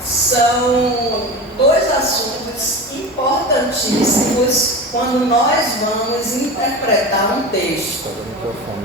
São dois assuntos importantíssimos quando nós vamos interpretar um texto.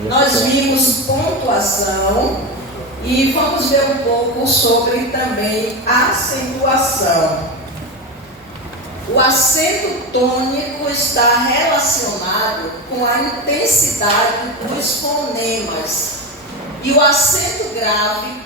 Nós vimos pontuação e vamos ver um pouco sobre também acentuação. O acento tônico está relacionado com a intensidade dos fonemas. E o acento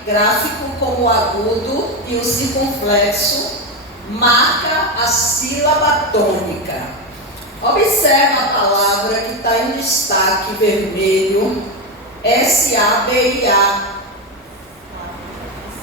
gráfico, como o agudo e o circunflexo, marca a sílaba tônica. Observe a palavra que está em destaque vermelho, S-A-B-I-A.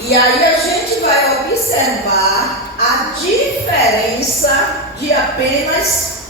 E aí a gente vai observar a diferença de apenas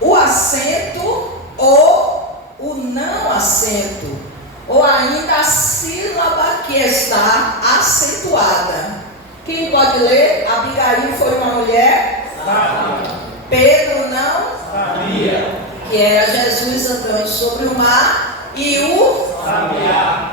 o acento ou o não acento, ou ainda a sílaba que está acentuada. Quem pode ler? Abigail foi uma mulher? Sabia. Pedro não? Sabia. Que era Jesus andando sobre o mar. E o? Sabia.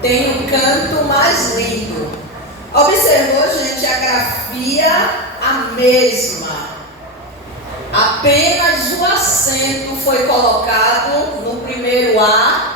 Tem um canto mais lindo. Observou, gente, a grafia a mesma. Apenas o acento foi colocado no primeiro A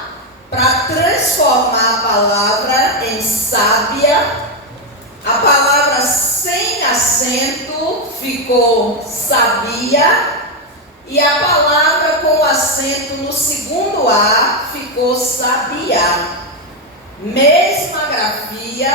para transformar a palavra em sábia. A palavra sem acento ficou sabia. E a palavra com acento no segundo A ficou sabiá. Mesma grafia,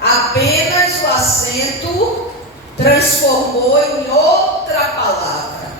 apenas o acento transformou em outra palavra.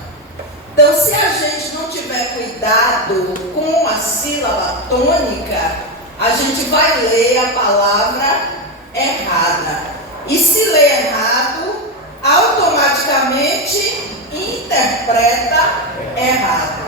Então, se a gente não tiver cuidado com a sílaba tônica, a gente vai ler a palavra errada. E se lê errado, automaticamente interpreta errado.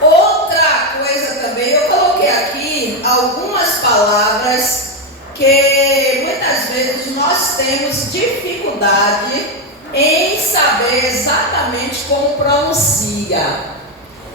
Outra coisa também, eu coloquei aqui algumas palavras que muitas vezes nós temos dificuldade em saber exatamente como pronuncia.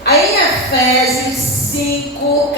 Aí em Efésios 5,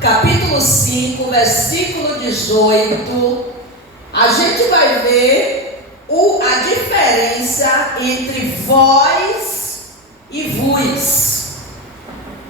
capítulo 5, versículo 18, a gente vai ver a diferença entre voz e vos.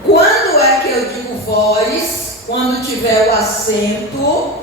Quando é que eu digo voz? Quando tiver o acento.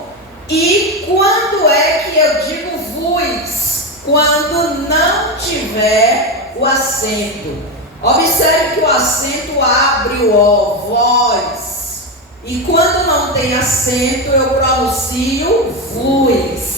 E quando é que eu digo vos? Quando não tiver o acento. Observe que o acento abre o O, voz. E quando não tem acento, eu pronuncio vos.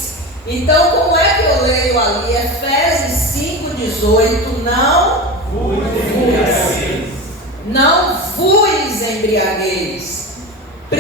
Então, como é que eu leio ali? Efésios 5,18, não vos. Não vos embriagueis. 1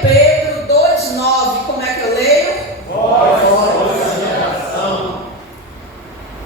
Pedro 2,9, como é que eu leio? Vós.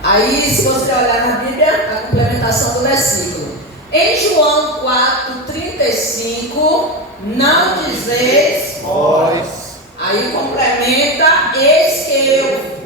Aí, se você olhar na Bíblia, a complementação do versículo. Em João 4,35, não dizeis Vós. Aí complementa, eis que eu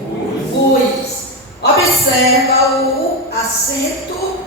vos. Observa o acento,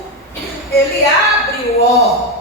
ele abre o O.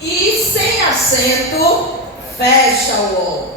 E sem acento, fecha o O.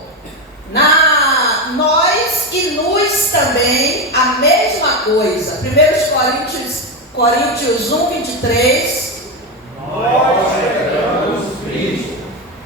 Nós e nos também, a mesma coisa. 1 Coríntios 1:23. Nós pregamos Cristo.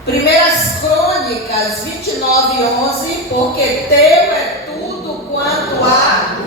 1 Crônicas 29:11. Porque teu é tudo quanto há.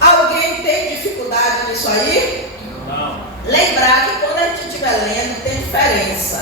Alguém tem dificuldade nisso aí? Não. Lembrar que quando a gente estiver lendo, tem diferença.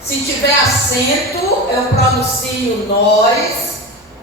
Se tiver acento, eu pronuncio nós,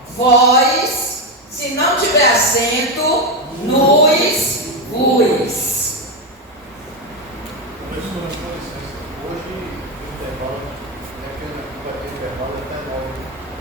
vós. Se não tiver acento, nos, vos. Hoje o intervalo até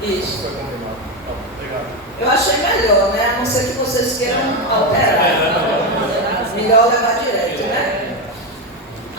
9. Isso. Obrigado. Eu achei melhor, né? A não ser que vocês queiram alterar. Melhor levar direto, né?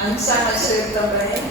A gente sai mais cedo também.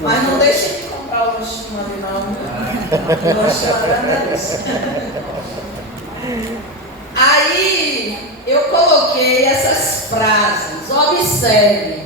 Mas não deixe de comprar o lanchinho ali, não. O lanchinho é isso. Aí eu coloquei essas frases. Observe.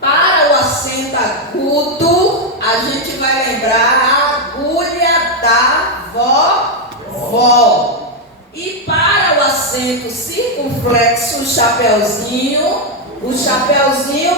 Para o acento agudo, a gente vai lembrar a agulha da vovó. E para o acento circunflexo, o chapeuzinho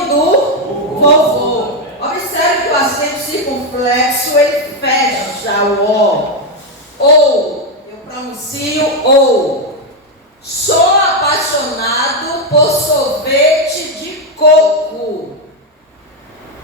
do vovô. Observe que o acento circunflexo, ele fecha o O. Ou, eu pronuncio ou. Sou apaixonado por sorvete de coco.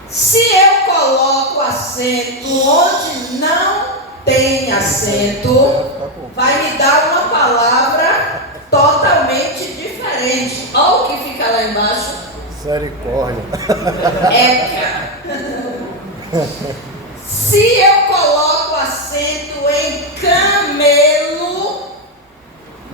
Se eu coloco acento onde não tem acento, vai me dar uma palavra totalmente diferente. Olha o que fica lá embaixo. Misericórdia. Eca. Se eu coloco acento em camelo,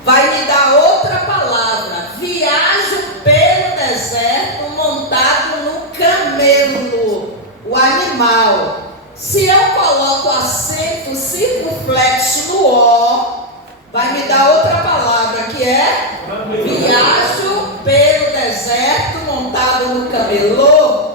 vai me dar outra palavra. Viajo pelo deserto montado no camelo, o animal. Se eu coloco acento circunflexo no O, vai me dar outra palavra, que é viajo pelo deserto montado no camelô.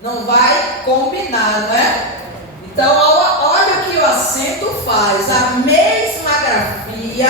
Não vai combinar, não é? Então, olha o que o acento faz. A mesma grafia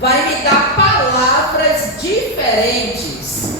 vai me dar palavras diferentes.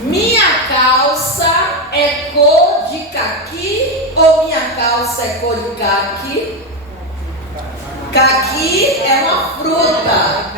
Minha calça é cor de caqui ou minha calça é cor de caqui? Caqui é uma fruta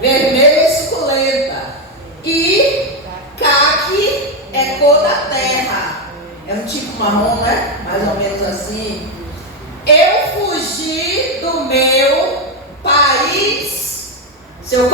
vermelha e suculenta. E caqui é cor da terra. É um tipo marrom, né? Mais ou menos assim. Eu fugi do meu país. Se eu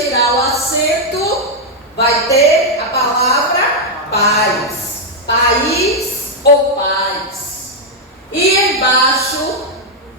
tirar o acento, vai ter a palavra paz. País ou paz. E embaixo,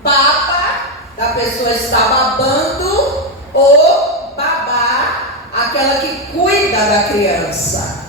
papa, da pessoa está babando, ou babá, aquela que cuida da criança.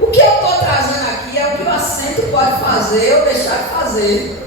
O que eu estou trazendo aqui é o que o acento pode fazer ou deixar de fazer.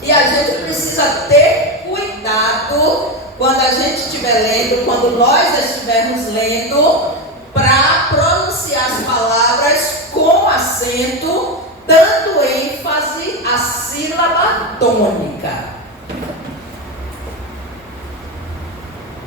E a gente precisa ter cuidado quando a gente estiver lendo, quando nós estivermos lendo, para pronunciar as palavras com acento, dando ênfase à sílaba tônica.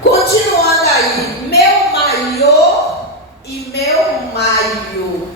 Continuando aí, meu maiô e meu maio.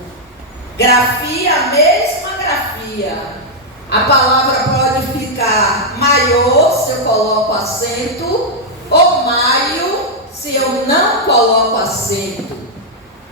Grafia, a mesma grafia. A palavra pode ficar maiô, se eu coloco acento, ou maio, se eu não coloco acento.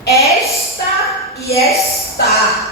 Esta e esta.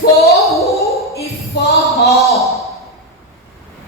Forro e forró.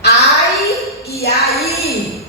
Ai e aí.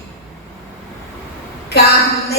Carne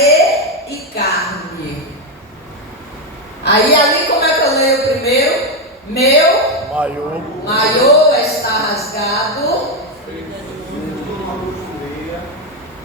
e carne. Aí ali como é que eu leio primeiro? Meu maiô está rasgado.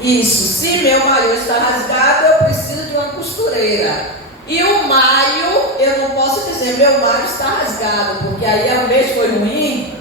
Isso, se meu maiô está rasgado, eu preciso de uma costureira. E o maio, eu não posso dizer meu maio está rasgado, porque aí a vez foi ruim.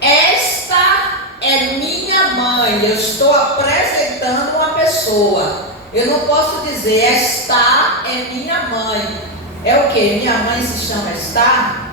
Esta é minha mãe, eu estou apresentando uma pessoa. Eu não posso dizer esta é minha mãe. É o que? Minha mãe se chama esta?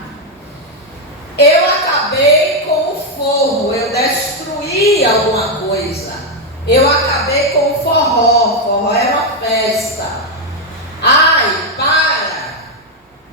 Eu acabei com o forro, eu destruí alguma coisa. Eu acabei com o forró. Forró é uma festa. Ai, para,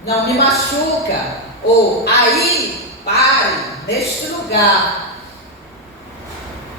não me machuca. Ou aí, pare, neste lugar.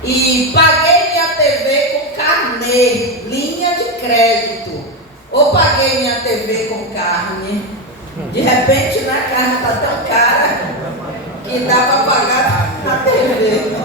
E paguei minha TV com carnê, linha de crédito. Ou paguei minha TV com carne. De repente, né, a carne está tão cara que dá para pagar na TV.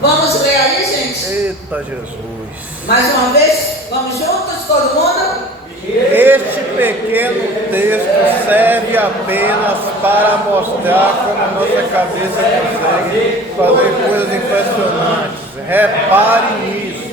Vamos ler aí, gente? Eita Jesus. Mais uma vez, vamos juntos, todo mundo? Este pequeno texto serve apenas para mostrar como nossa cabeça consegue fazer coisas impressionantes. Repare nisso.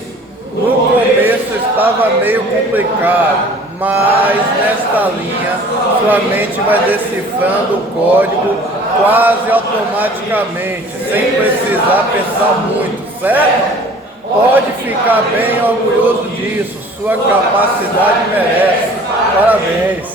No começo estava meio complicado, mas nesta linha sua mente vai decifrando o código quase automaticamente, sem precisar pensar muito, certo? Pode ficar bem orgulhoso disso, sua capacidade merece. Parabéns!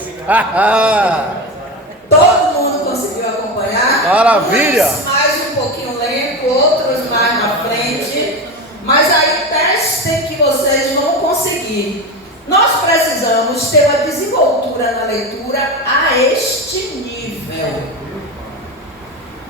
Todo mundo conseguiu acompanhar? Maravilha! Uns mais um pouquinho lento, outros mais na frente. Mas aí testem que vocês vão conseguir. Nós precisamos ter uma desenvoltura na leitura a este nível.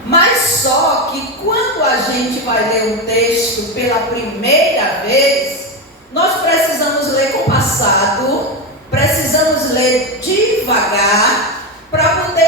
Mas só que quando a gente vai ler um texto pela primeira vez, nós precisamos ler compassado, precisamos ler devagar, para poder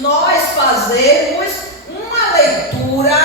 nós fazermos uma leitura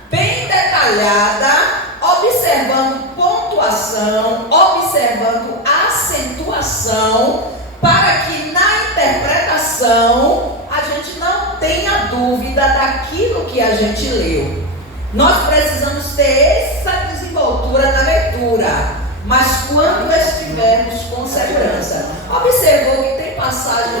bem detalhada, observando pontuação, observando acentuação, para que na interpretação a gente não tenha dúvida daquilo que a gente leu. Nós precisamos ter essa desenvoltura na leitura, mas quando estivermos com segurança. Observou que tem passagem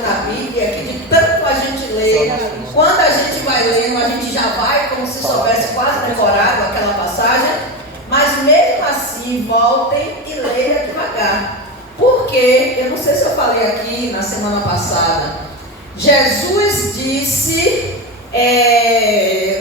na Bíblia que de tanto a gente lê, quando a gente vai lendo, a gente já vai como se soubesse quase decorado aquela passagem, mas mesmo assim voltem e leiam devagar. Porque, eu não sei se eu falei aqui na semana passada, Jesus disse,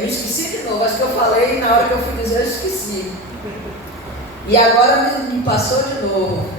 me esqueci de novo, acho que eu falei na hora que eu fui dizer, eu esqueci. E agora me passou de novo.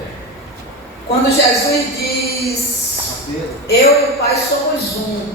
Quando Jesus diz, eu e o Pai somos um.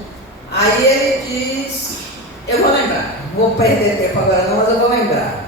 Aí ele diz, eu vou lembrar, vou perder tempo agora não, mas eu vou lembrar.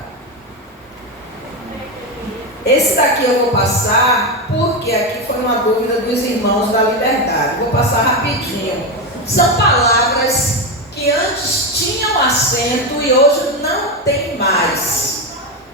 Esse daqui eu vou passar, porque aqui foi uma dúvida dos irmãos da Liberdade. Vou passar rapidinho. São palavras que antes tinham acento e hoje não tem mais.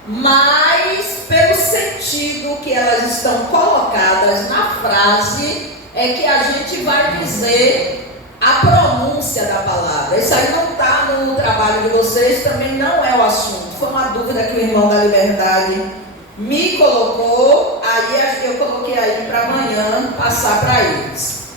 Mas pelo sentido que elas estão colocadas na frase, é que a gente vai dizer a pronúncia da palavra. Isso aí não está no trabalho de vocês, também não é o assunto. Foi uma dúvida que o irmão da Liberdade me colocou, aí eu coloquei aí para amanhã passar para eles.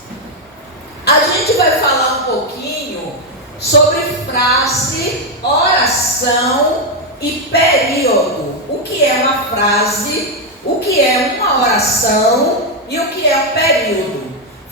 A gente vai falar um pouquinho sobre frase, oração e período. O que é uma frase, o que é uma oração e o que é um período.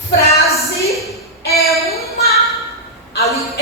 Frase é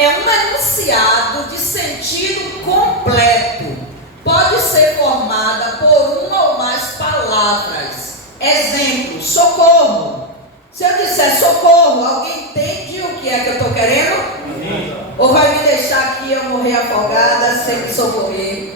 um enunciado de sentido completo. Pode ser formada por uma ou mais palavras. Exemplo, socorro. Se eu disser socorro, alguém entende o que é que eu estou querendo? Sim. Ou vai me deixar aqui eu morrer afogada sem me socorrer?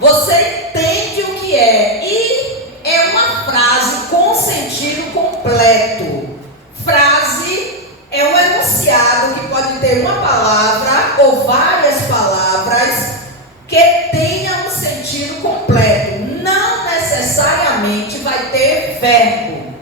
Você entende o que é. E é uma frase com sentido completo. Frase é um enunciado que pode ter uma palavra ou várias palavras que tenha um sentido completo. Não necessariamente vai ter verbo.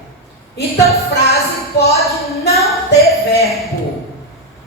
Então, frase pode não ter verbo.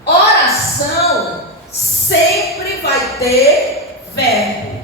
Oração sempre vai ter verbo.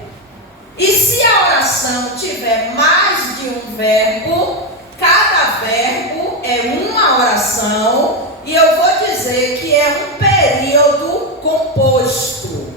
E se a oração tiver mais de um verbo, cada verbo é uma oração, e eu vou dizer que é um período composto.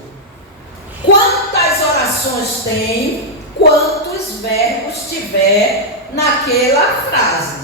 Quantas orações tem, quantos verbos tiver naquela frase,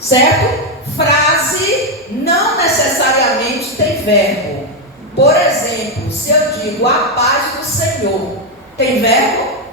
certo? Frase não necessariamente tem verbo. Por exemplo, se eu digo a paz do Senhor, tem verbo?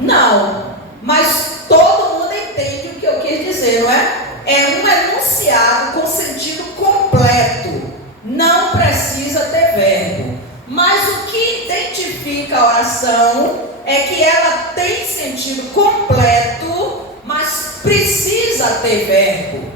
Não, mas todo mundo entende o que eu quis dizer, não é? É um enunciado com sentido completo, não precisa ter verbo. Mas o que identifica a oração é que ela tem sentido completo, mas precisa ter verbo.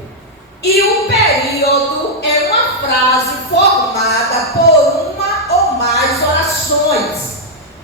E o período é uma frase formada por uma ou mais orações.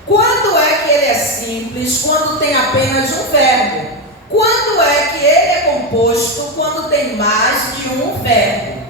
Quando é que ele é simples? Quando tem apenas um verbo. Quando é que ele é composto? Quando tem mais de um verbo.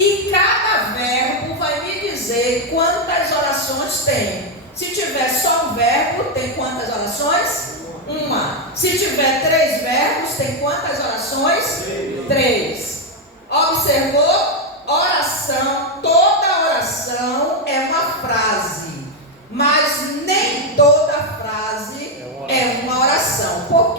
E cada verbo vai me dizer quantas orações tem. Se tiver só um verbo, tem quantas orações? Uma. Se tiver 3 verbos, tem quantas orações? 3. Observou? Oração, toda oração é uma frase, mas nem toda frase é uma oração. Por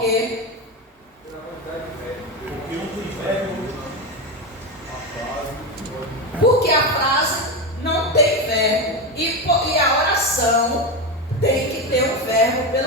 quê? Porque a frase não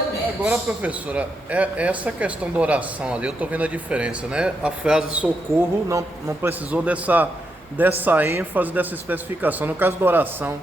pelo menos. Agora, professora, essa questão da oração ali, eu estou vendo a diferença, né? A frase socorro não precisou dessa ênfase, dessa especificação. No caso da oração,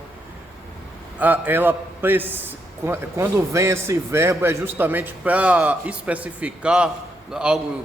quando vem esse verbo é justamente para especificar algo,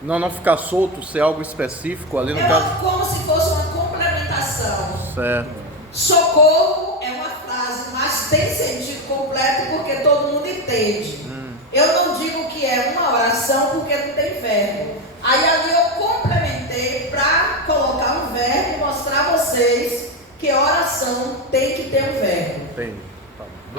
não ficar solto, ser algo específico ali no caso. Como se fosse uma complementação. Certo. Socorro é uma frase, mas tem sentido completo porque todo mundo entende. Eu não digo que é uma oração porque não tem verbo. Aí ali eu complementei para colocar um verbo e mostrar a vocês que oração tem que ter um verbo. Tem.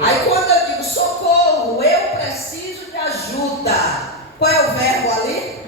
Aí quando eu digo socorro, eu preciso de ajuda. Qual é o verbo ali?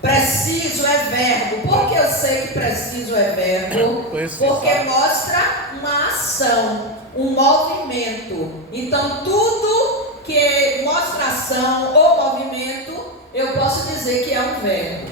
Preciso é verbo. Por que eu sei que preciso é verbo? Porque mostra uma ação, um movimento. Então tudo que mostra ação ou movimento, eu posso dizer que é um verbo.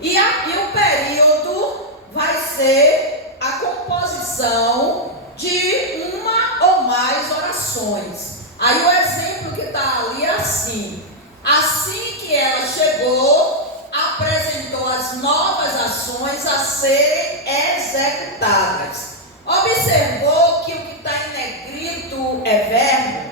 E o período vai ser a composição de uma ou mais orações. Aí o exemplo que está ali é assim. Assim que ela chegou, apresentou as novas ações a serem executadas. Observou que o que está em negrito é verbo?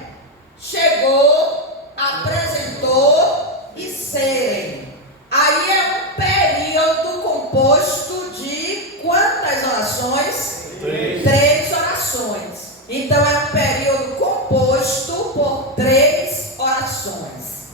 Chegou, apresentou e serem. Aí é um período composto de quantas orações? 3 orações. Então é um período composto por 3 orações.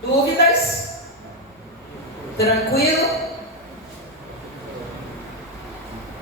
Dúvidas? Tranquilo?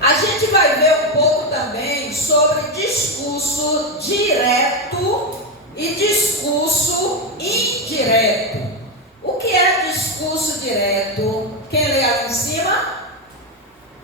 A gente vai ver um pouco também sobre discurso direto e discurso indireto. O que é discurso direto? Quem lê ali em cima?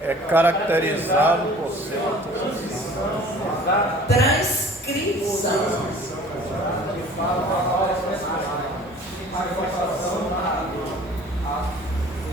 É caracterizado por ser transcrição.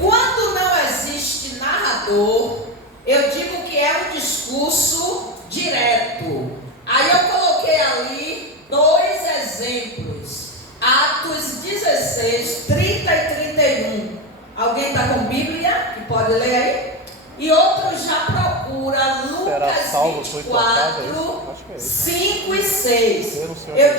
Quando não existe narrador, eu digo que é um discurso direto. Aí eu coloquei ali 2 exemplos. Atos 16, 30 e 31. Alguém está com Bíblia? Que pode ler aí? E outro já procura Lucas 24, 5 e 6. Eu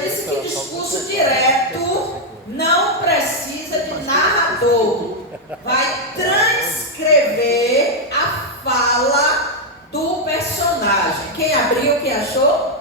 disse que discurso direto não precisa de narrador. Vai transcrever a fala do personagem. Quem abriu, quem achou?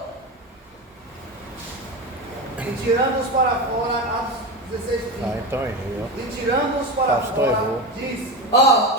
E tirando-os para fora, Atos 16, 30. então errei, ó. E tirando-os para Pastor fora, errou. disse.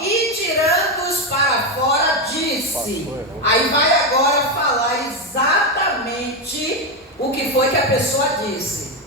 E tirando-os para fora, disse. Aí vai agora falar exatamente o que foi que a pessoa disse.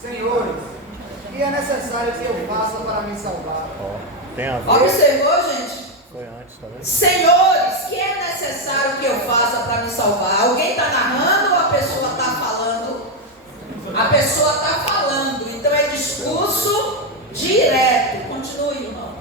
Senhores, o que é necessário que eu faça para me salvar? Tem a ver. Observou, gente? Foi antes, tá vendo? Senhores, o que é necessário que eu faça para me salvar? Alguém está narrando ou a pessoa está falando? A pessoa está falando. Então é discurso direto. Continue, irmão.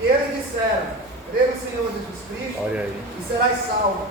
E eles disseram: crê no Senhor Jesus Cristo. Olha aí. E serás salvo,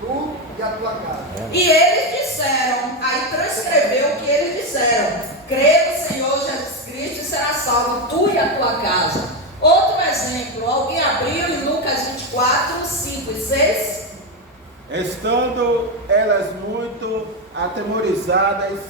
tu e a tua casa. E eles disseram, aí transcreveu o que eles disseram: crê no Senhor Jesus Cristo e será salvo tu e a tua casa. Outro exemplo, alguém abriu em Lucas 24, 5 e 6. Estando elas muito atemorizadas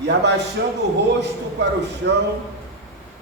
e abaixando o rosto para o chão,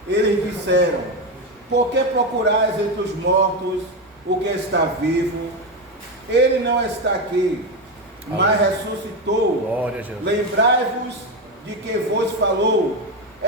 eles disseram: por que procurais entre os mortos o que está vivo? Ele não está aqui, mas ressuscitou. Glória a Jesus. Lembrai-vos de que vos falou,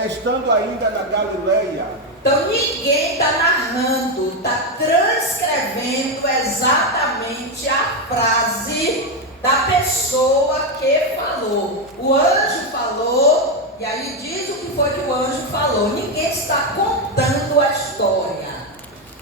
estando ainda na Galileia. Então ninguém está narrando, está transcrevendo exatamente a frase da pessoa que falou. O anjo falou, e aí diz o que foi que o anjo falou. Ninguém está contando a história.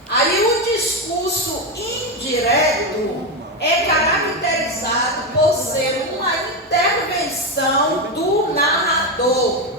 Aí o discurso indireto é caracterizado por ser uma intervenção do narrador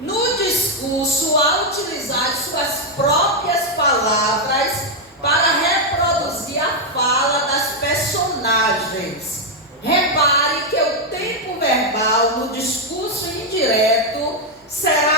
no discurso, ao utilizar suas próprias palavras para reproduzir a fala das personagens. Repare que o tempo verbal no discurso indireto será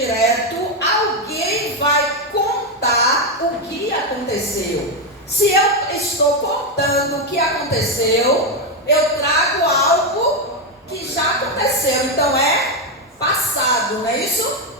direto, alguém vai contar o que aconteceu. Se eu estou contando o que aconteceu, eu trago algo que já aconteceu, então é passado, não é isso?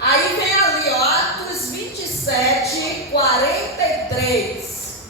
Aí vem ali, ó, Atos 27, 43.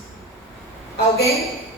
Alguém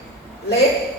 lê?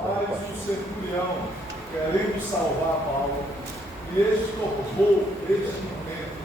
Mas o centurião, querendo salvar Paulo, lhe estorbou este momento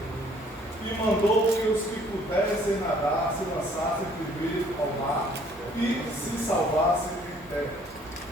e mandou que os que pudessem nadar se lançassem primeiro ao mar e se salvassem em terra.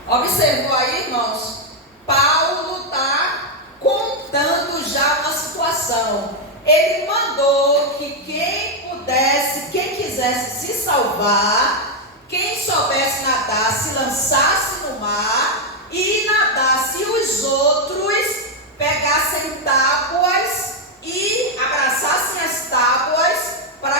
Observou aí, irmãos? Paulo está contando já uma situação. Ele mandou que quem pudesse, quem quisesse se salvar, quem soubesse nadar, se lançasse no mar e nadasse, os outros pegassem tábuas e abraçassem as tábuas para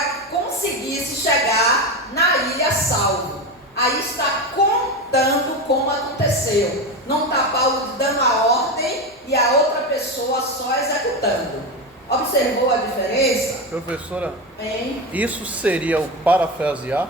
que conseguisse chegar na ilha salvo. Aí está contando como aconteceu. Não está Paulo dando a ordem e a outra pessoa só executando. Observou a diferença? Professora, Hein? isso seria o parafrasear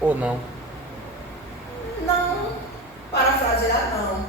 ou não? Não, parafrasear não.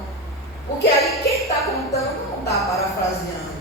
Porque aí quem está contando não está parafraseando.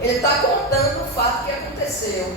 Ele está contando o fato que aconteceu.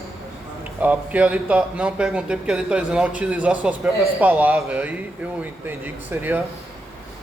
Ah, porque ali tá. Não, perguntei porque ali está dizendo utilizar suas próprias palavras. Aí eu entendi que seria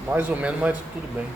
mais ou menos, mas tudo bem.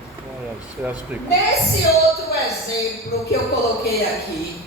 Você já explicou. Nesse outro exemplo que eu coloquei aqui,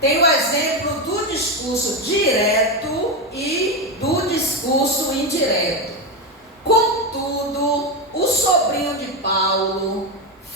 tem o exemplo do discurso direto e do discurso indireto. Contudo, o sobrinho de Paulo,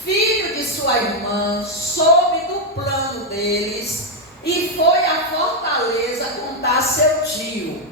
filho de sua irmã, soube do plano deles e foi à fortaleza contar a seu tio.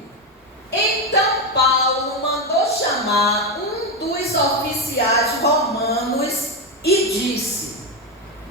Então Paulo mandou chamar um dos oficiais romanos e disse.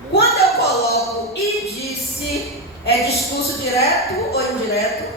Quando eu coloco e disse, é discurso direto ou indireto?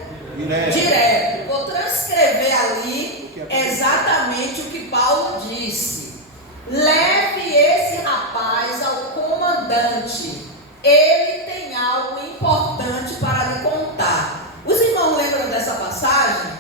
Direto. Vou transcrever ali exatamente o que Paulo disse. Leve esse rapaz ao comandante. Ele tem algo importante para lhe contar. Os irmãos lembram dessa passagem?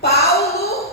Paulo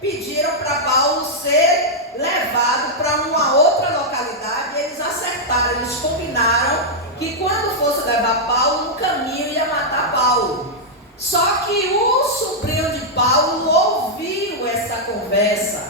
pediram para Paulo ser levado para uma outra localidade e eles acertaram, eles combinaram que quando fosse levar Paulo, no caminho ia matar Paulo. Só que o sobrinho de Paulo ouviu essa conversa,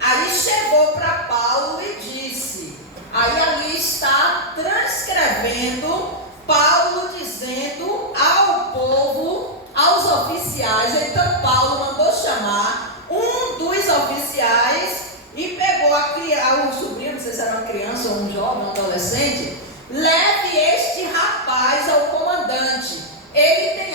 aí chegou para Paulo e disse, aí ali está transcrevendo Paulo dizendo ao povo, aos oficiais. Então Paulo mandou chamar um dos oficiais e pegou o sobrinho, não sei se era uma criança ou um jovem, um adolescente. Leve este rapaz ao comandante, ele tem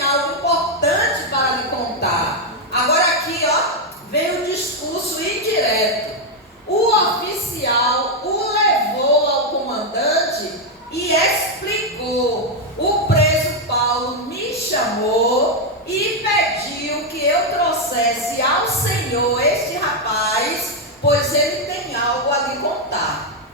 algo importante para lhe contar. Agora aqui, ó, vem o discurso indireto. O oficial o levou ao comandante e explicou. O preso Paulo me chamou e pediu que eu trouxesse ao Senhor este rapaz, pois ele tem algo a lhe contar.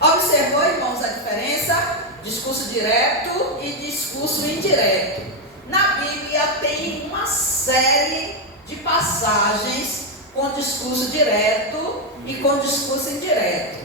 Observou, irmãos, a diferença? Discurso direto e discurso indireto. Na Bíblia tem uma série de passagens com discurso direto e com discurso indireto.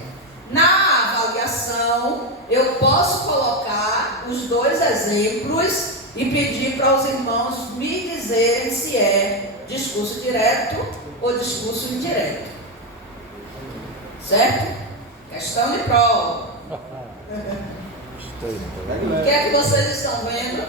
Na avaliação, eu posso colocar os dois exemplos e pedir para os irmãos me dizerem se é discurso direto ou discurso indireto. Certo? Questão de prova. O que é que vocês estão vendo?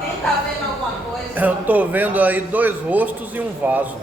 Quem está vendo alguma coisa? Eu estou vendo aí dois rostos e um vaso.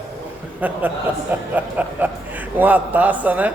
Uma taça, né?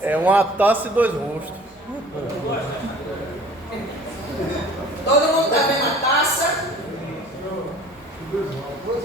É uma taça e dois rostos. Todo mundo está vendo a taça?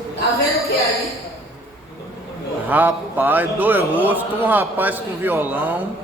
Está vendo o que aí? Rapaz, dois rostos, um rapaz com violão.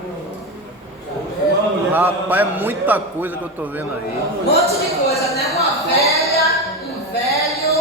Rapaz, é muita coisa que eu tô vendo aí. Um monte de coisa, né? Uma velha, um velho,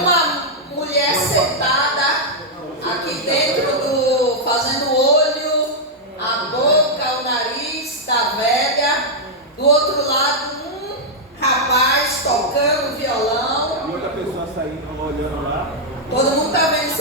uma mulher sentada aqui dentro do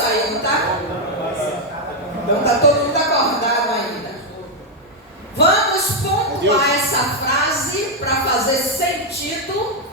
sair, não tá? Então tá todo mundo acordado ainda. Vamos pontuar essa frase para fazer sentido.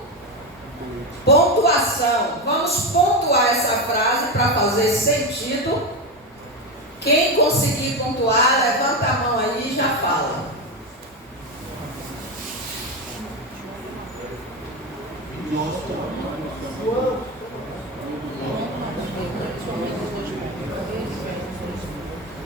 Pontuação. Vamos pontuar essa frase para fazer sentido. Quem conseguir pontuar, levanta a mão aí e já fala.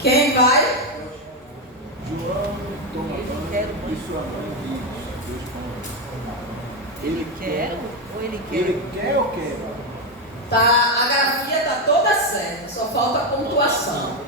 Quem vai? Ele quer ou ele quer? Ele quer ou quer? Tá, a grafia tá toda certa, só falta a pontuação.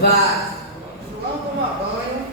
Vai. João toma banho,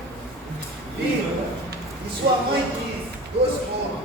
vírgula, e sua mãe diz, 2 pontos.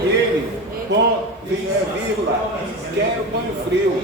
Ele, ponto, vírgula, quer o banho frio.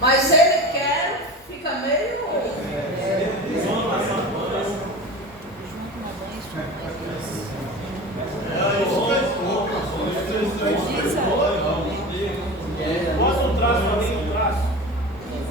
Mas ele quer, fica meio. Bota um traço pra mim, um traço.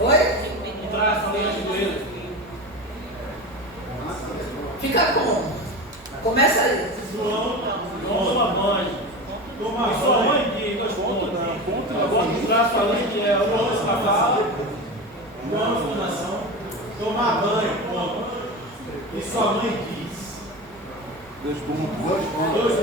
Oi? Um traço pra mim, do ele. Fica como? Começa aí. João toma banho. Toma sua mãe diz, dois pontos. Bota um traço pra mim, que é o lance da fala. João, exclamação. Tomar banho, ponto. E sua mãe diz. 2 pontos. 2 pontos.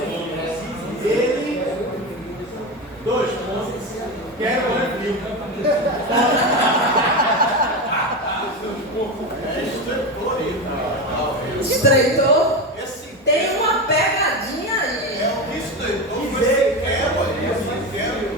Ele, 2 pontos. Quero banho frio. Estreitou? Tem uma pegadinha aí.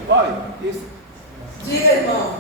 Olha, esse Diga, irmão.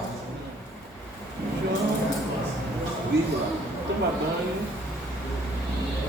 vírgula, toma banho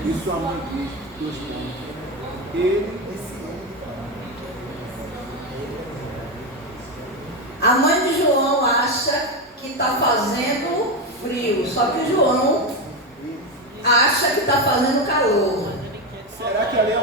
e sua mãe diz, 2 pontos. Ele, A mãe de João acha que está fazendo frio, só que o João acha que está fazendo calor. será que ali é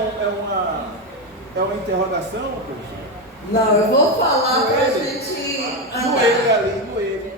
uma interrogação, professor? Não, eu vou falar No para a ele. gente No ele andar. ali, no ele.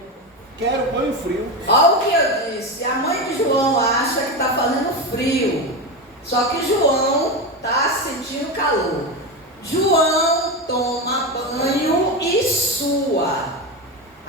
Quero banho frio. Olha o que eu disse. A mãe de João acha que está fazendo frio, só que João está sentindo calor. João toma banho e sua.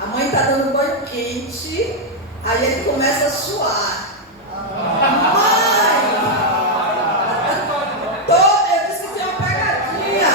A mãe está dando banho quente, aí ele começa a suar. Mãe! Eu disse que tinha uma pegadinha.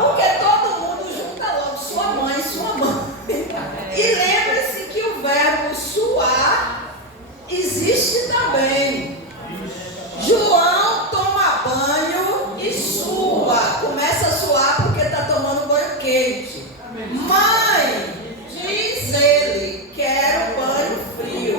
Porque todo mundo junta logo sua mãe e sua mãe. E lembre-se que o verbo suar existe também. João toma banho e sua. Começa a suar porque está tomando banho quente. Mãe, diz ele, quero banho frio.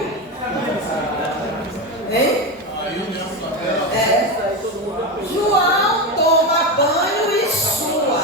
Hein? João toma banho e sua.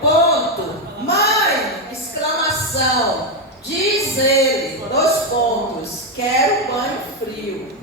Ponto. Mãe, exclamação. Diz ele, 2 pontos. Quero banho frio.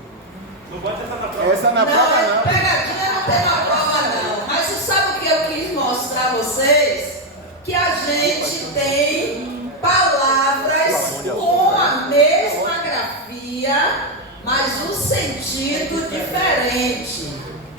Não bota essa na prova. Essa na Não, prova é não. pegadinha não tem na prova não. Mas você sabe o que eu quis mostrar a vocês? Que a gente tem palavras com a mesma grafia, mas um sentido diferente.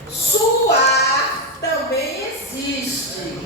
Suar também existe.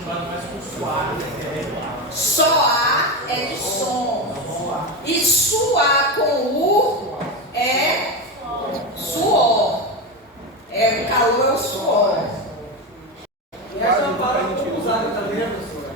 Soar é de som. E suar com U é suor. É, o calor é o suor. E essa é uma palavra pouco usada também, professora?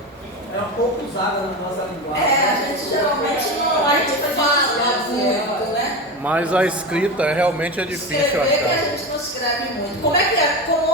É uma pouco usada na nossa linguagem. A gente geralmente não a gente fala muito, né? Mas a escrita realmente é difícil Escrever que a achar. gente não escreve muito. Como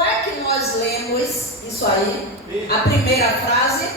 é que nós lemos isso aí? A primeira frase.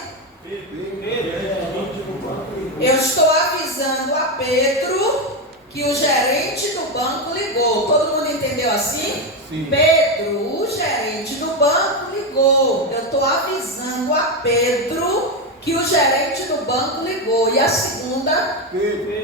Eu estou avisando a Pedro que o gerente do banco ligou. Todo mundo entendeu assim? Sim. Pedro, o gerente do banco ligou. Eu estou avisando a Pedro que o gerente do banco ligou. E a segunda,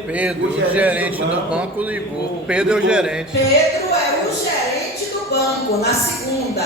Pedro, o gerente do banco ligou. Pedro é o gerente. Pedro é o gerente do banco. Na segunda,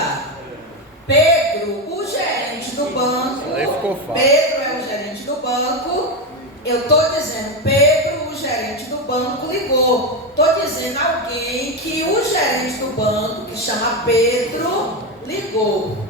Pedro, o gerente do banco. Aí ficou fácil. Pedro é o gerente do banco. Eu estou dizendo, Pedro, o gerente do banco, ligou. Estou dizendo alguém que o gerente do banco, que chama Pedro, ligou.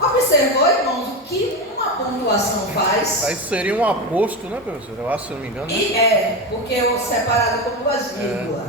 Observou, irmãos, o que uma pontuação faz? Aí seria um aposto, né, professor? Eu acho, se eu não me engano. E é, porque eu separado com duas vírgulas.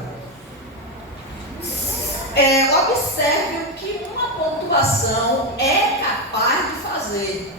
Observe o que uma pontuação é capaz de fazer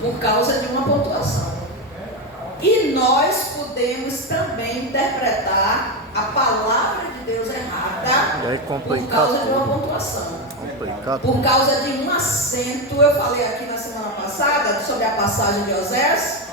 por causa de uma pontuação. E nós podemos também interpretar a palavra de Deus errada E aí por causa de uma pontuação. Complicado. Por causa de um acento. Eu falei aqui na semana passada sobre a passagem de Osés.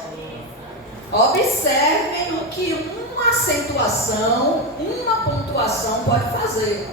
Observem o que uma acentuação, uma pontuação pode fazer.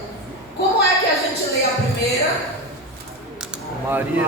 Como é que a gente lê a primeira? Maria.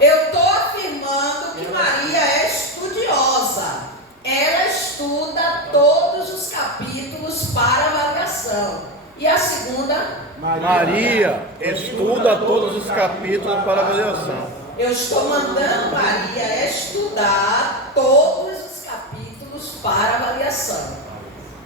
Eu estou afirmando que Maria é estudiosa. Ela estuda todos os capítulos para avaliação. E a segunda? Maria estuda todos os capítulos para avaliação. Eu estou mandando Maria estudar todos os capítulos para avaliação.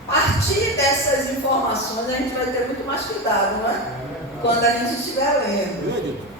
A partir dessas informações, a gente vai ter muito mais cuidado, não é? Quando a gente estiver lendo.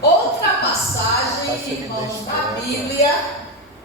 Outra passagem, irmãos, da Bíblia,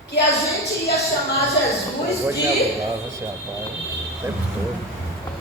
que a gente ia chamar Jesus de...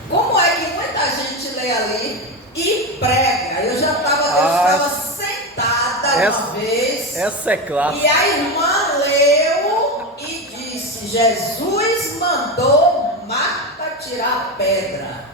Como é que muita gente lê ali e prega? Eu estava sentada uma vez. Essa é clássica. E a irmã leu e disse: Jesus mandou Marta tirar a pedra.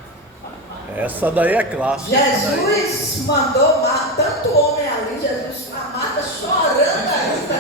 Essa daí é clássica. Jesus mandou Marta, tanto homem ali, Jesus, a Marta chorando ainda.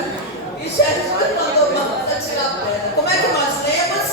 E Jesus mandou Marta tirar a pedra. Como é que nós lemos?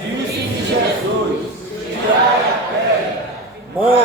Disse Jesus: tirai a pedra. Bom.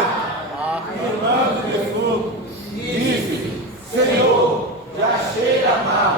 Irmão de fogo, disse: Senhor, já cheira mal,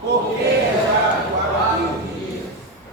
porque já 40 dias.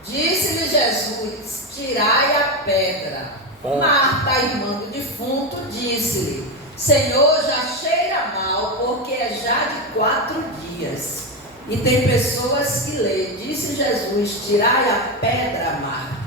Disse-lhe Jesus: tirai a pedra. Marta, a irmã do defunto, disse-lhe: Senhor, já cheira mal, porque é já de 4 dias. E tem pessoas que lêem: disse Jesus: tirai a pedra, Marta.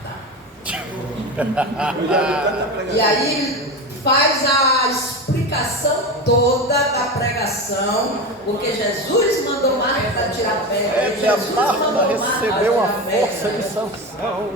E aí faz a explicação toda da pregação, porque Jesus mandou Marta tirar a pedra. Jesus mandou recebeu uma Marta tirar a força de pedra. sanção.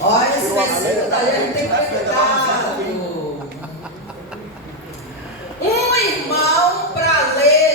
Olha, esse versículo daí a gente tem que ter cuidado. Um irmão, para ler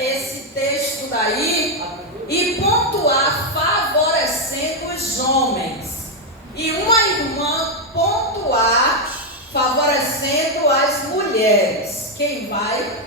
esse texto daí e pontuar favorecendo os homens, e uma irmã pontuar favorecendo as mulheres. Quem vai?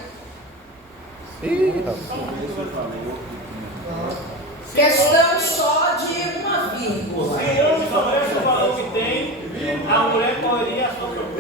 Questão só de uma vírgula. Se o homem soubesse o valor que tem, a mulher correria a sua procura.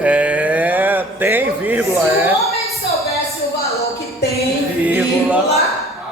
Tem vírgula, Se o homem soubesse o valor que tem, vírgula,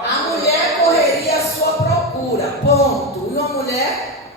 a mulher correria a sua procura. Ponto. E uma mulher?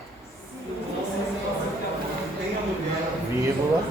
Vírgula.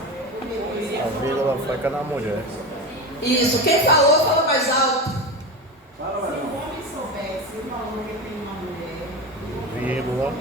A vírgula fica na mulher. Isso. Quem falou, fala mais alto. Vírgula.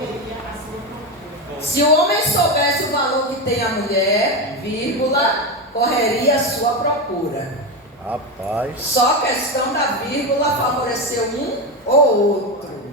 Se o homem soubesse o valor que tem a mulher, vírgula, correria a sua procura. Rapaz. Só questão da vírgula favoreceu um ou outro.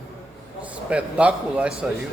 Espetacular isso aí.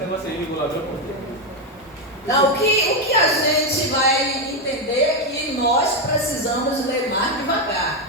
Não, o que a gente vai entender é que nós precisamos ler mais devagar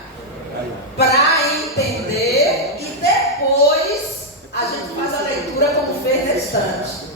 para entender e depois a gente faz a leitura como fez restante.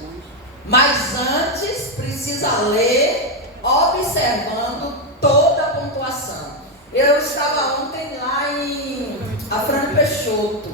Mas antes precisa ler observando toda a pontuação. Eu estava ontem lá em Afrânio Peixoto.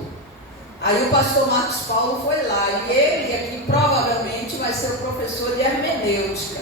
Aí o pastor Marcos Paulo foi lá e ele aqui provavelmente vai ser o professor de hermenêutica.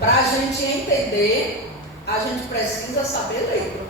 Para a gente entender, a gente precisa saber ler.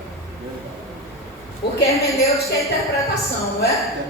Porque hermenêutica é interpretação, não é?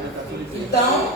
Então,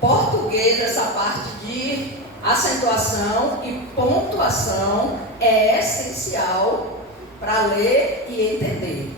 português, essa parte de acentuação e pontuação é essencial para ler e entender.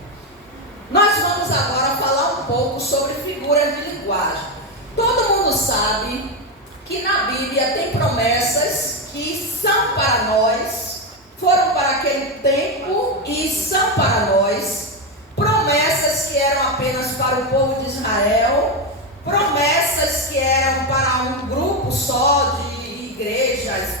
Nós vamos agora falar um pouco sobre figuras de linguagem. Todo mundo sabe que na Bíblia tem promessas que são para nós, foram para aquele tempo e são para nós. Promessas que eram apenas para o povo de Israel, promessas que eram para um grupo só de igrejas,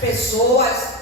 pessoas,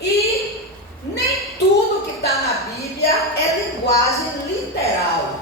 e nem tudo que está na Bíblia é linguagem literal,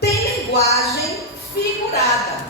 tem linguagem figurada.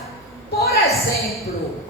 Por exemplo,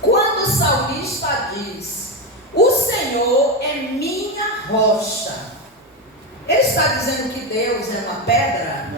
quando o salmista diz: o Senhor é minha rocha, ele está dizendo que Deus é uma pedra?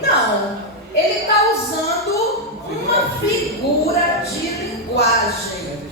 Não. Ele está usando uma figura de linguagem.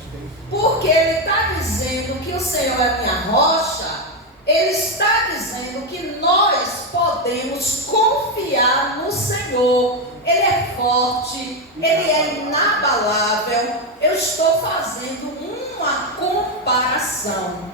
Porque ele está dizendo que o Senhor é minha rocha, ele está dizendo que nós podemos confiar no Senhor. Ele é forte, ele é inabalável. Eu estou fazendo uma comparação.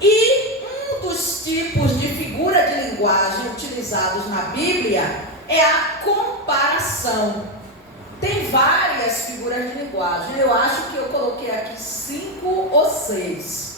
E um dos tipos de figura de linguagem utilizados na Bíblia é a comparação. Tem várias figuras de linguagem. Eu acho que eu coloquei aqui 5 ou 6.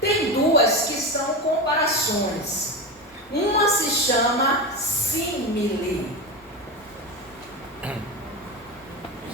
Tem 2 que são comparações. Uma se chama símile.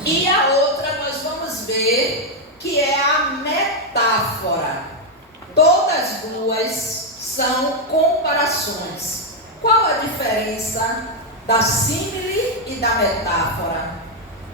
E a outra nós vamos ver que é a metáfora. Todas as 2 são comparações. Qual a diferença da símile e da metáfora?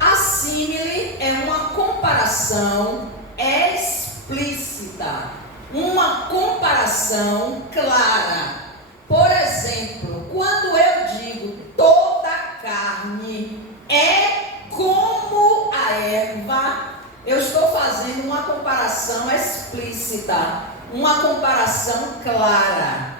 A símile é uma comparação explícita, uma comparação clara. Por exemplo, quando eu digo toda carne é como a erva, eu estou fazendo uma comparação explícita, uma comparação clara.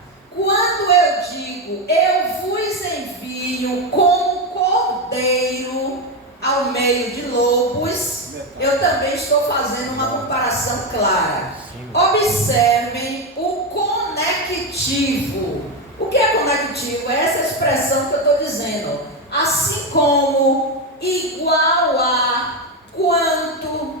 Quando eu digo eu vos envio como cordeiro ao meio de lobos, eu também estou fazendo uma comparação clara. Observem o conectivo. O que é conectivo? É essa expressão que eu estou dizendo. Assim como, igual a, quanto,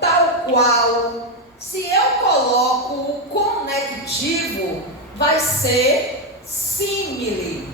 tal qual. Se eu coloco o conectivo, vai ser símile.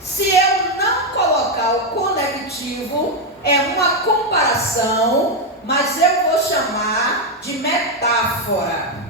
Se eu não colocar o conectivo, é uma comparação, mas eu vou chamar de metáfora.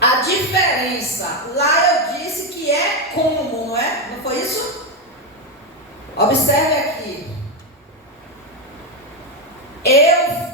A diferença, lá eu disse que é como, não é? Não foi isso? Observe aqui.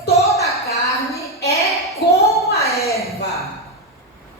Toda carne é como a erva.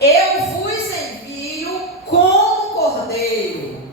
Eu vos envio como cordeiro.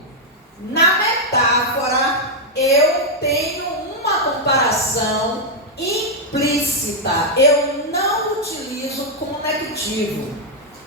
Na metáfora, eu tenho uma comparação implícita. Eu não utilizo conectivo.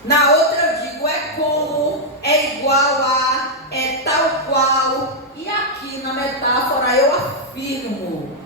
Na outra eu digo é como, é igual a, é tal qual. E aqui na metáfora eu afirmo.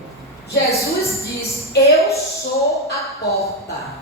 Jesus diz: eu sou a porta.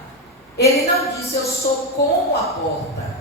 Ele não disse eu sou como a porta.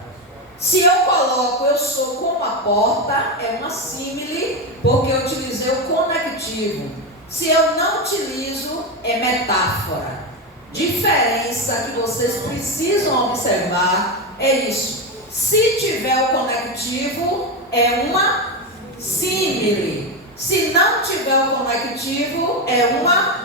Se eu coloco eu sou como a porta, é uma símile, porque eu utilizei o conectivo. Se eu não utilizo, é metáfora. Diferença que vocês precisam observar é isso. Se tiver o conectivo, é uma símile. Se não tiver o conectivo, é uma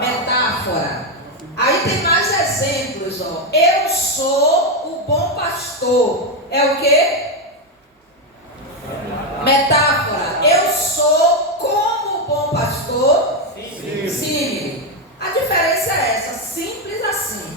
metáfora. Aí tem mais exemplos, ó. Eu sou o bom pastor. É o quê? Metáfora. Eu sou como o bom pastor. Símile. A diferença é essa, simples assim.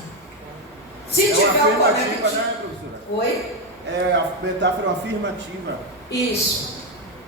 Se tiver o conectivo. Oi? É a metáfora afirmativa. Isso.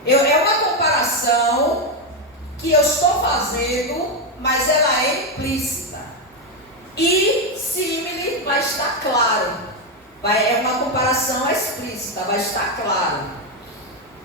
É uma comparação que eu estou fazendo, mas ela é implícita. E símile vai estar claro. É uma comparação explícita, vai estar claro.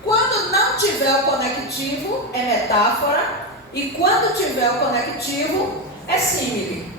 Quando não tiver o conectivo, é metáfora. E quando tiver o conectivo, é símile.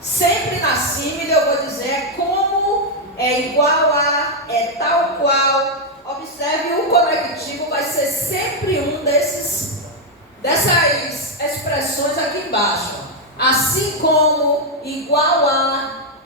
Sempre na símile eu vou dizer é como, é igual a, é tal qual. Observe, o conectivo vai ser sempre um dessas expressões aqui embaixo. Assim como, igual a,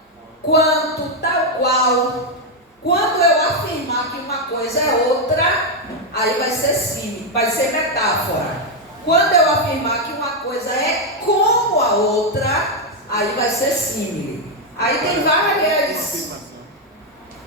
quanto, tal qual. Quando eu afirmar que uma coisa é outra, aí vai ser símile, vai ser metáfora. Quando eu afirmar que uma coisa é como a outra, aí vai ser símile. Aí tem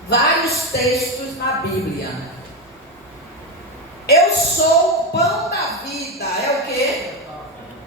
vários textos na Bíblia. Eu sou o pão da vida. É o quê?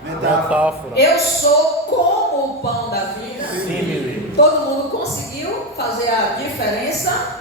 Metáfora. Eu sou como o pão da vida. Símile. Todo mundo conseguiu fazer a diferença?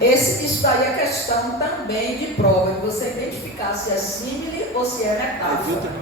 Isso daí é questão também de prova, de você identificar se é símile ou se é metáfora.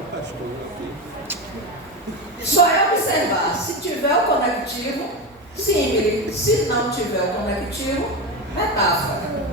Só é observar, se tiver o conectivo, símile. Se não tiver o conectivo, metáfora.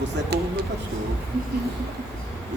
Você é como meu pastor.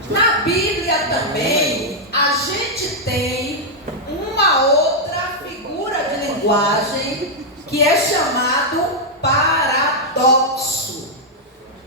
Na Bíblia também, a gente tem uma outra figura de linguagem que é chamado paradoxo.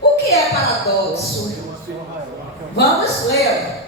O que é paradoxo? Vamos ler.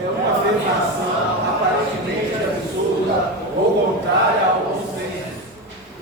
É uma afirmação aparentemente absurda ou contrária ao bom senso.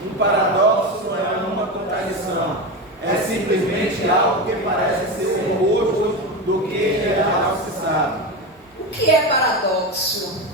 Um paradoxo não é uma contradição. É simplesmente algo que parece ser o oposto do que em geral se sabe. O que é paradoxo?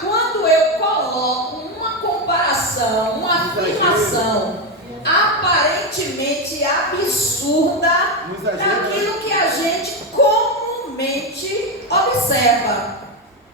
Quando eu coloco uma comparação, uma afirmação aparentemente absurda daquilo que a gente comumente observa.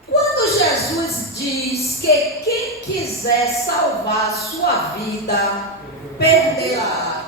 Quando Jesus diz que quem quiser salvar a sua vida, perderá.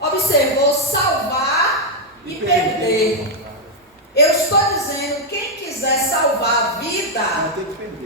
Observou salvar e perder. Eu estou dizendo, quem quiser salvar a vida,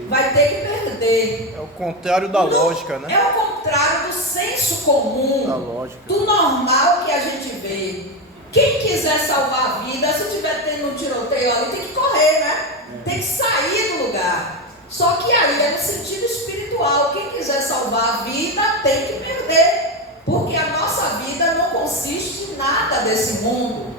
vai ter que perder. É o contrário da lógica, né? É o contrário do senso comum, Da lógica. do normal que a gente vê. Quem quiser salvar a vida, se estiver tendo um tiroteio ali, tem que correr, né? Tem que sair do lugar. Só que aí é no sentido espiritual. Quem quiser salvar a vida, tem que perder. Porque a nossa vida não consiste em nada desse mundo.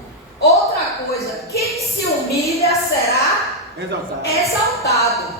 Outra coisa, quem se humilha será exaltado.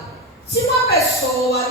Se uma pessoa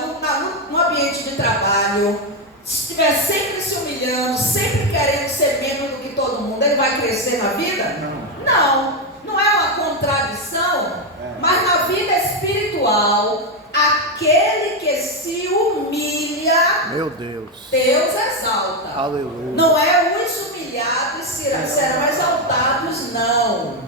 no ambiente de trabalho estiver sempre se humilhando, sempre querendo ser menos do que todo mundo, ele vai crescer na vida? Não é uma contradição, mas na vida espiritual, aquele que se humilha, Meu Deus. Deus exalta. Aleluia. Não é os humilhados serão exaltados, não.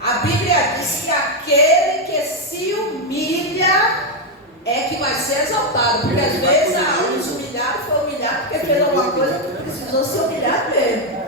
A Bíblia diz que aquele que se humilha é que vai ser exaltado. Porque às vezes os humilhados foram humilhados porque fez alguma coisa que precisou ser humilhado mesmo.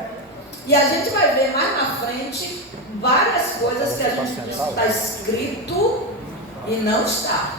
E a gente vai ver mais na frente várias coisas que a gente diz que está escrito e não está.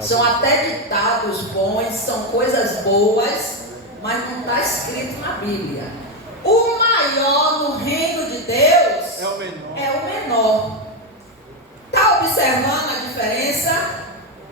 São até ditados bons, são coisas boas, mas não está escrito na Bíblia. O maior no reino de Deus é o menor. Está observando a diferença?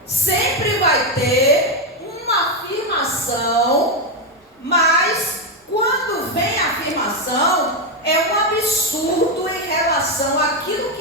Sempre vai ter uma afirmação, mas quando vem a afirmação, é um absurdo em relação àquilo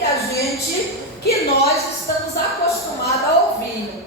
que nós estamos acostumados a ouvir.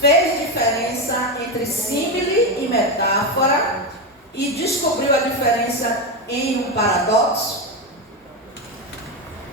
Fez diferença entre símile e metáfora e descobriu a diferença em um paradoxo?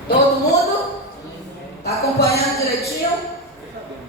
Todo mundo? Está acompanhando direitinho?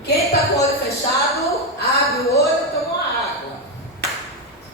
Quem está com o olho fechado, abre o olho e toma uma água.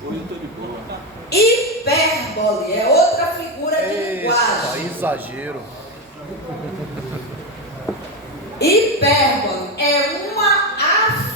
Hoje eu estou de boa. Hipérbole é outra figura de linguagem. Exagero. Hipérbole é uma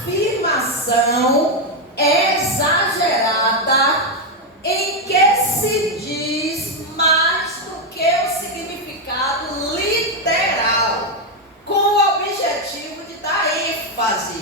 afirmação exagerada em que se diz mais do que o significado literal, com o objetivo de dar ênfase.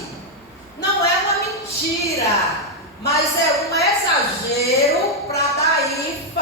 Não é uma mentira, mas é um exagero para dar ênfase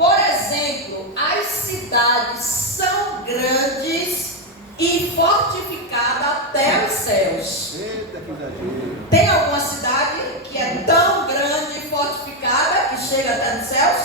Por exemplo, as cidades são grandes e fortificadas até os céus. Eita, que exagero. Tem alguma cidade que é tão grande e fortificada que chega até os céus?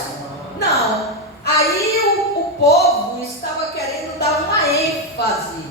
Não. Aí o povo estava querendo dar uma ênfase.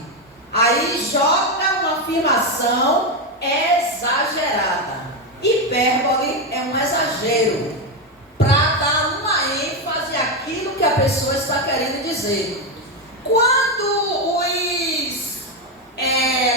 Aí joga uma afirmação exagerada. Hipérbole é um exagero para dar uma ênfase àquilo que a pessoa está querendo dizer. Quando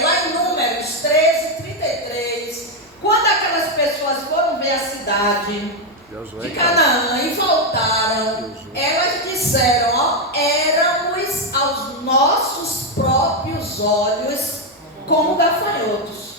lá em Números 13:33, quando aquelas pessoas foram ver a cidade de Canaã e voltaram, elas disseram, ó, éramos aos nossos próprios olhos como gafanhotos.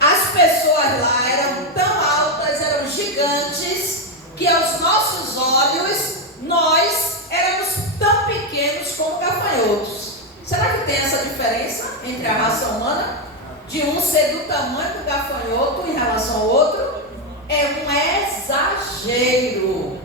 As pessoas lá eram tão altas, eram gigantes, que aos nossos olhos, nós éramos tão pequenos como gafanhotos. Será que tem essa diferença entre a raça humana? De um ser do tamanho do gafanhoto em relação ao outro? É um exagero.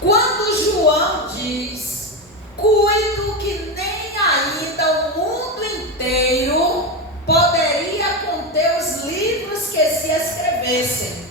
Quando João diz, cuido que nem ainda o mundo inteiro poderia conter os livros que se escrevessem.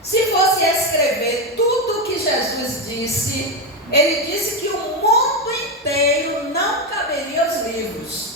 Se fosse escrever tudo o que Jesus disse, ele disse que o mundo inteiro não caberia aos livros.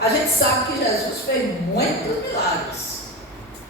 A gente sabe que Jesus fez muitos milagres,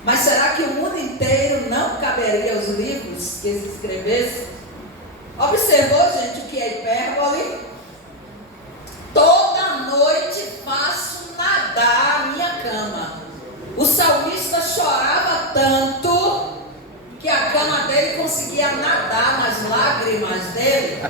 mas será que o mundo inteiro não caberia aos livros que ele escrevesse? Observou, gente, o que é hipérbole? Toda noite faço nadar a minha cama. O salmista chorava tanto que a cama dele conseguia nadar nas lágrimas dele.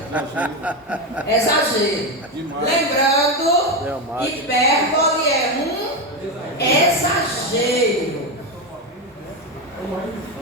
Exagero. Lembrando, hipérbole é um exagero.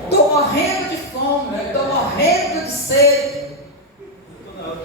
Estou morrendo de fome, estou morrendo de sede.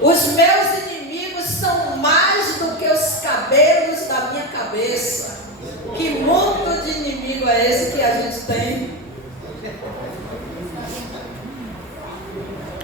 Os meus inimigos são mais do que os cabelos da minha cabeça. Que mundo de inimigo é esse que a gente tem?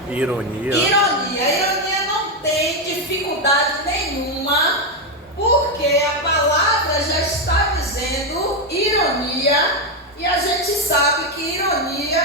Ironia. Ironia não tem dificuldade nenhuma, porque a palavra já está dizendo ironia, e a gente sabe que ironia,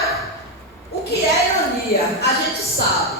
o que é ironia? A gente sabe.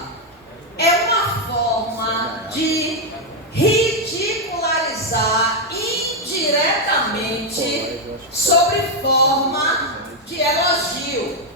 É uma forma de ridicularizar indiretamente sobre forma de elogio.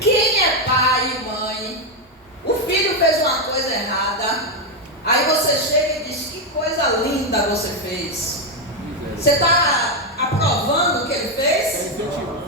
Quem é pai e mãe, o filho fez uma coisa errada, aí você chega e diz, que coisa linda você fez. Você está aprovando o que ele fez?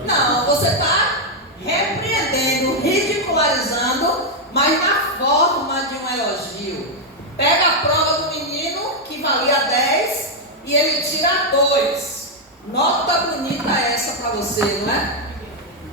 Não, você está repreendendo, ridicularizando, mas na forma de um elogio. Pega a prova do menino que valia 10 e ele tira 2. Nota bonita essa para você, não é?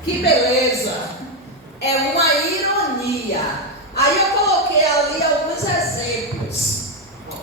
Que beleza! É uma ironia. Aí eu coloquei ali alguns exemplos.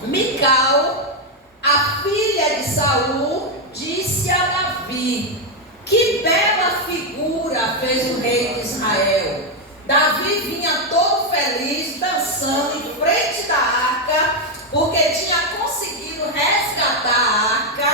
Mical, a filha de Saul, disse a Davi, que bela figura fez o rei de Israel. Davi vinha todo feliz, dançando em frente da arca, porque tinha conseguido resgatar a arca.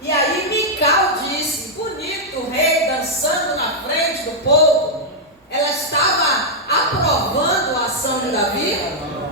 E aí Mical disse, bonito o rei dançando na frente do povo. Ela estava aprovando a ação de Davi?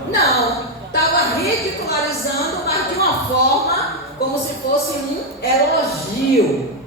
Não, estava ridicularizando, mas de uma forma como se fosse um elogio.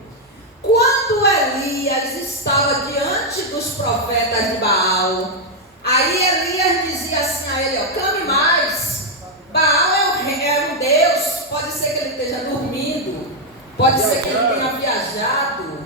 Quando Elias estava diante dos profetas de Baal, aí Elias dizia assim a ele, ó, clame mais. Baal é um Deus, pode ser que ele esteja dormindo, pode ser que ele tenha viajado.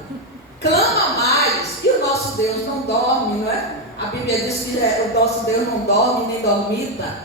Clama mais, e o nosso Deus não dorme, não é? A Bíblia diz que o nosso Deus não dorme nem dormita.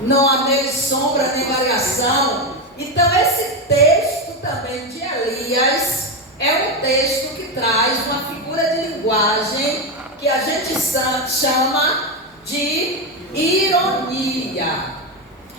Não há nele sombra nem variação. Então esse texto também de Elias é um texto que traz uma figura de linguagem que a gente chama de ironia.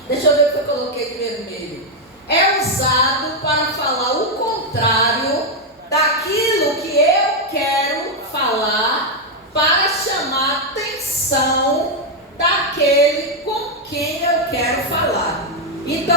Deixa eu ver o que eu coloquei de vermelho. É usado para falar o contrário daquilo que eu quero falar, para chamar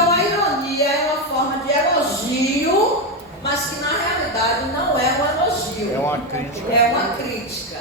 Então a ironia é uma forma de elogio, mas que na realidade não é um elogio. É uma crítica. É uma crítica.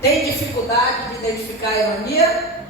Tem dificuldade de identificar a ironia?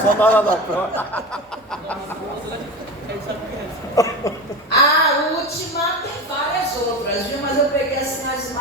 Só na hora da prova. A última tem várias outras, viu? Mas eu peguei assim as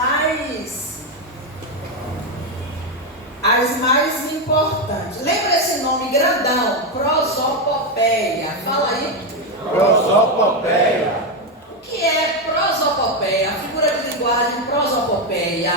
mais importantes. Lembra esse nome grandão? Prosopopeia. Fala aí. Prosopopeia. O que é prosopopeia? A figura de linguagem prosopopeia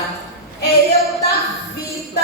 é eu dar vida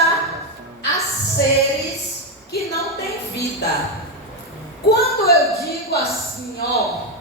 a seres que não têm vida. Quando eu digo assim, ó,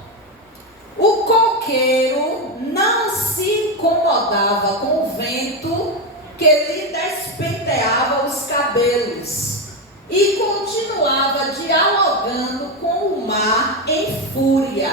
o coqueiro não se incomodava com o vento que lhe despenteava os cabelos e continuava dialogando com o mar em fúria.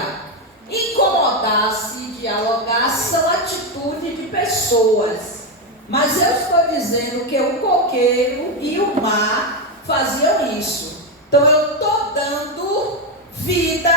Incomodar-se e dialogar são atitude de pessoas, mas eu estou dizendo que o coqueiro e o mar faziam isso. Então eu estou dando vida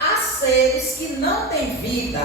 a seres que não têm vida.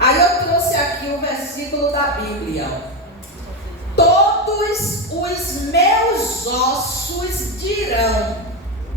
Aí eu trouxe aqui um versículo da Bíblia. Todos os meus ossos dirão.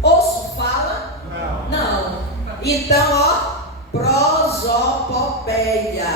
Osso fala? Não. Então, ó, prosopopeia.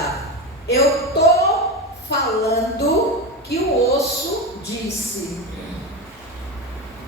Eu estou falando que o osso disse.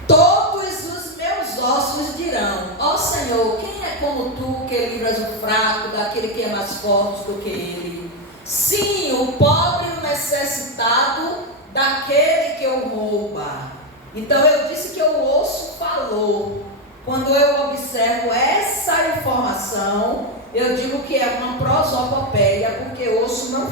Todos os meus ossos dirão: ó Senhor, quem é como tu que livras o fraco daquele que é mais forte do que ele? Sim, o pobre e o necessitado daquele que o rouba. Então eu disse que o osso falou. Quando eu observo essa informação, eu digo que é uma prosopopeia, porque osso não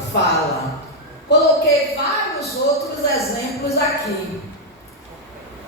fala. Coloquei vários outros exemplos aqui.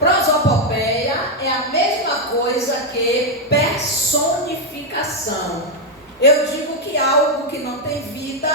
Prosopopeia é a mesma coisa que personificação. Eu digo que algo que não tem vida,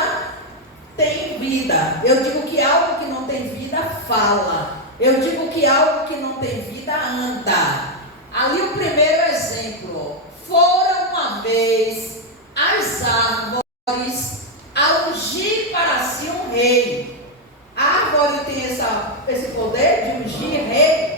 tem vida. Eu digo que algo que não tem vida, fala. Eu digo que algo que não tem vida, anda. Ali o primeiro exemplo. Foram uma vez as árvores a ungir para si um rei. A árvore tem esse poder de ungir rei?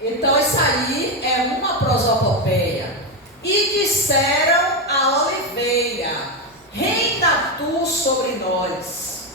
Então isso aí é uma prosopopeia. E disseram a oliveira: reina tu sobre nós.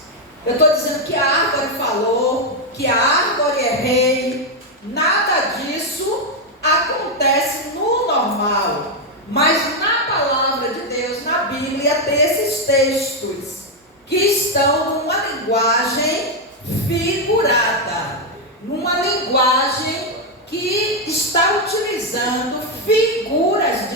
Eu estou dizendo que a árvore falou, que a árvore é rei. Nada disso acontece no normal. Mas na palavra de Deus, na Bíblia, tem esses textos que estão numa linguagem figurada, numa linguagem que está utilizando figuras de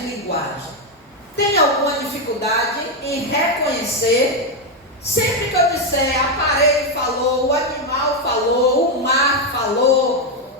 linguagem. Tem alguma dificuldade em reconhecer? Sempre que eu disser a parede falou, o animal falou, o mar falou,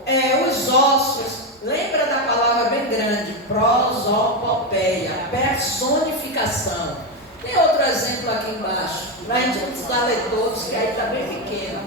os ossos, lembra da palavra bem grande, prosopopeia, personificação. Tem outro exemplo aqui embaixo, mas a gente não precisa ler todos, que aí está bem pequeno.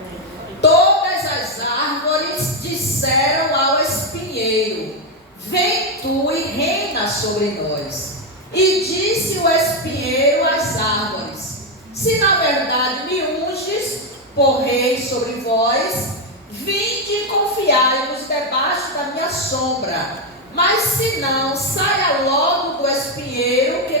Todas as árvores disseram ao espinheiro: vem tu e reina sobre nós. E disse o espinheiro às árvores: se na verdade me unges por rei sobre vós, vinde e confiai-vos debaixo da minha sombra. Mas se não, saia logo do espinheiro que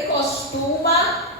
consuma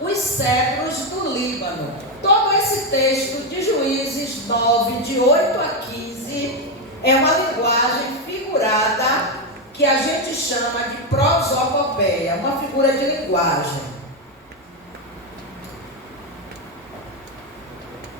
os cedros do Líbano. Todo esse texto de Juízes 9, de 8 a 15, é uma linguagem figurada que a gente chama de prosopopeia, uma figura de linguagem.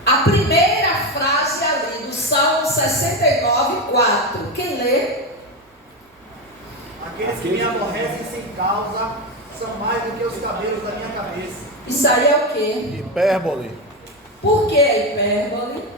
A primeira frase ali do Salmo 69, 4. Quem lê? Aqueles que me aborrecem sem causa são mais do que os cabelos da minha cabeça. Isso aí é o quê? Hipérbole. Por que hipérbole?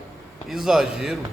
Exagero.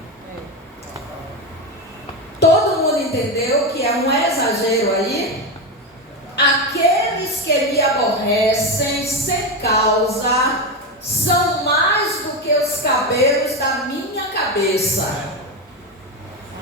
Todo mundo entendeu que é um exagero aí? Aqueles que me aborrecem sem causa são mais do que os cabelos da minha cabeça.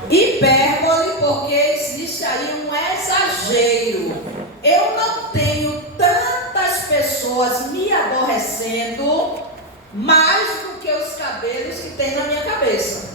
Hipérbole, porque existe aí um exagero. Eu não tenho tantas pessoas me aborrecendo mais do que os cabelos que tem na minha cabeça.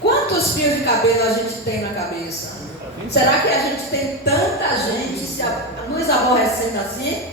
Quantos fios de cabelo a gente tem na cabeça? Será que a gente tem tanta gente nos aborrecendo assim?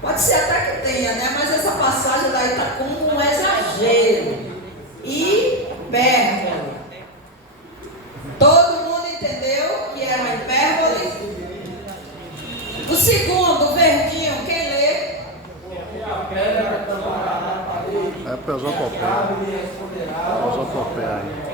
Pode ser até que tenha, né? Mas essa passagem daí está como um exagero. Hipérbole. Todo mundo entendeu que era uma hipérbole? O segundo, o verdinho, quem lê? É prosopopé. Prosopopé aí.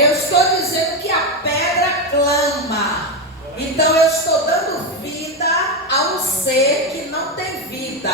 Eu estou dizendo que a pedra clama. Então eu estou dando vida a um ser que não tem vida.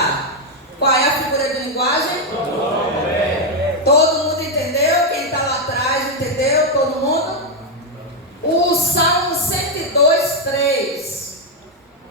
Qual é a figura de linguagem? Todo mundo entendeu? Quem está lá atrás entendeu? Todo mundo? O Salmo 102, 3.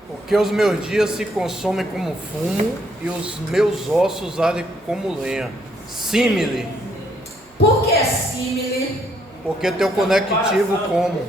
Porque os meus dias se consomem como fumo e os meus ossos ardem como lenha. Símile. Por que é símile? Porque teu conectivo como?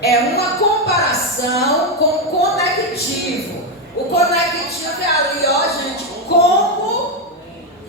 É uma comparação com conectivo. O conectivo é ali, ó, gente, como,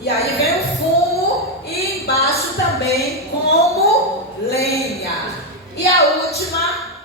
e aí vem o fumo, e embaixo também como lenha. E a última,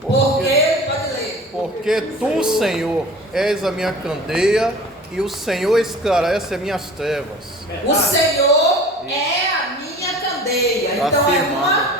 porque, pode ler. Porque tu, Senhor, és a minha candeia e o Senhor esclarece as minhas trevas. O Senhor é a minha candeia. Então é uma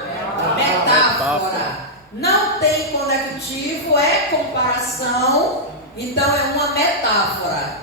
metáfora. Não tem conectivo, é comparação. Então é uma metáfora.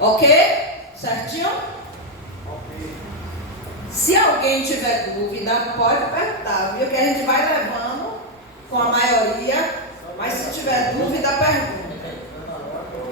Ok? Certinho? Se alguém tiver dúvida, pode perguntar, viu? Que a gente vai levando com a maioria. Mas se tiver dúvida, pergunta.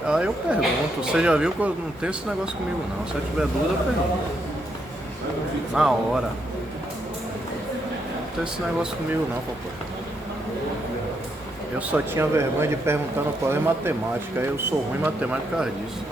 Ah, eu pergunto. Você já viu que eu não tenho esse negócio comigo, não. Se eu tiver dúvida, eu pergunto. Na hora. Não tem esse negócio comigo, não, papai. Eu só tinha vergonha de perguntar no colégio matemática. Eu sou ruim em matemática por causa disso.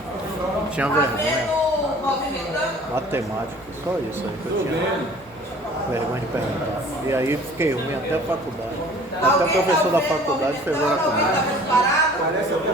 Tinha vergonha. Matemática, só isso aí que eu tinha vergonha de perguntar. E aí fiquei ruim até a faculdade. Até o professor da faculdade pegou na comigo. Parece até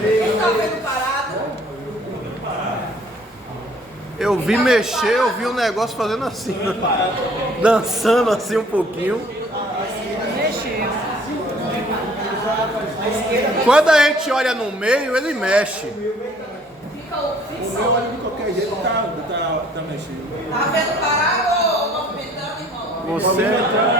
Quem está vendo parado? Eu vi mexer, eu vi o negócio fazendo assim, dançando assim um pouquinho. Quando a gente olha no meio, ele mexe. o meu olho de qualquer jeito tá mexendo. Tá vendo parado ou movimentando, irmão?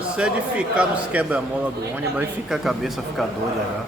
Você é de ficar nos quebra-mola do ônibus e fica a cabeça fica doida já.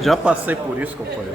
Já passei por isso, companheiro.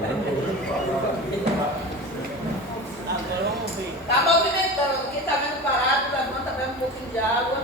Tá movimentando. Quem tá vendo parado, levanta, bebe um pouquinho de água.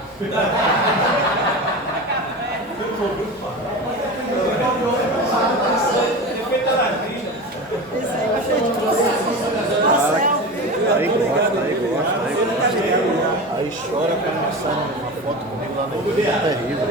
Aí chora pra não sair uma foto comigo lá no Rio, é terrível.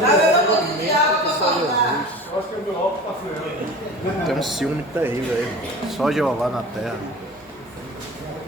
Tá bebendo um pouquinho de água pra falar. Eu acho que é meu álcool tá freando. Tem um ciúme terrível aí, só Jeová na terra.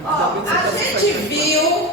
Ó, a gente viu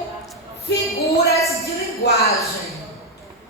figuras de linguagem.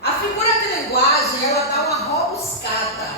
A figura de linguagem, ela dá uma robuscada.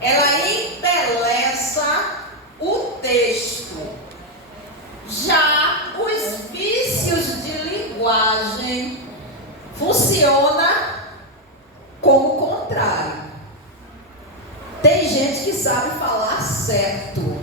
Ela embeleza o texto. Já os vícios de linguagem funciona como o contrário. Tem gente que sabe falar certo,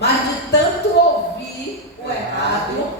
mas de tanto ouvir o errado,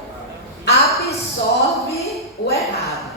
absorve o errado.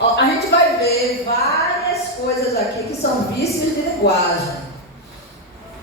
Ó, a gente vai ver várias coisas aqui que são vícios de linguagem.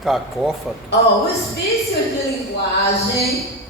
Cacófato. Ó, os vícios de linguagem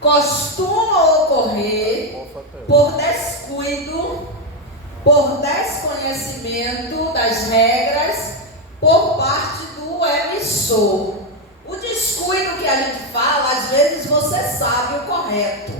costumam ocorrer por descuido, por desconhecimento das regras por parte do emissor. O descuido que a gente fala, às vezes você sabe o correto,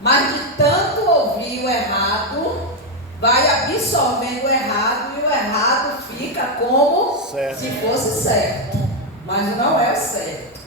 mas de tanto ouvir o errado, vai absorvendo o errado e o errado fica como certo. Se fosse certo, mas não é certo.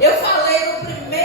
Eu falei no primeiro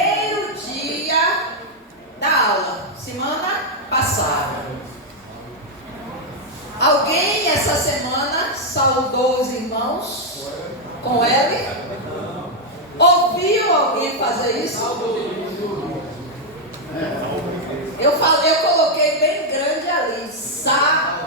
aula? Semana passada. Alguém essa semana saudou os irmãos com L? Ouviu alguém fazer isso? Eu coloquei bem grande ali.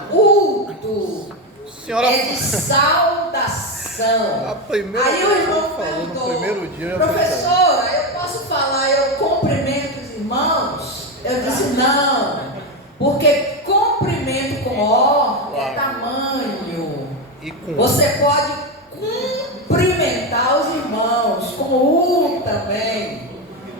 Saúdo. Senhora, É de saudação. a primeira Aí o coisa que irmão ela falou no perguntou: primeiro dia, eu professora, eu posso falar, eu cumprimento os irmãos? Eu disse não, porque cumprimento com O é tamanho. E com Você pode cumprimentar os irmãos com U também,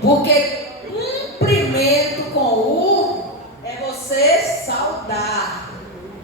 porque cumprimento com U é você saudar,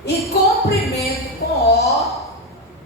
e cumprimento com O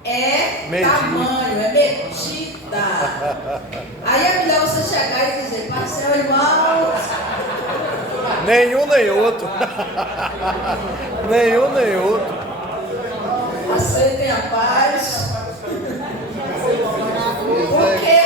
é Medir. tamanho, é medida. Aí é melhor você chegar e dizer: Pai, seu irmão, nenhum nem outro. Nenhum nem outro. aceitem a paz. Porque,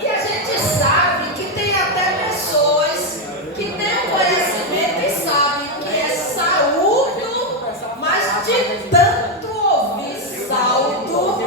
e a gente sabe que tem até pessoas que têm o conhecimento e sabem que é saúdo, mas de tanto ouvir saldo,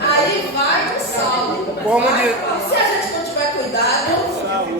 aí vai o saldo. Como Vai, de- se a gente não tiver cuidado,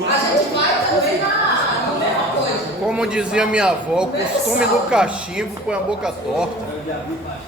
a gente vai também na mesma coisa. Como dizia minha avó, o costume do cachimbo põe a boca torta.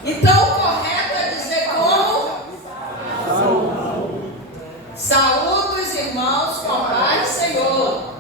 Então o correto é dizer como? Saúde os irmãos com paz, Senhor.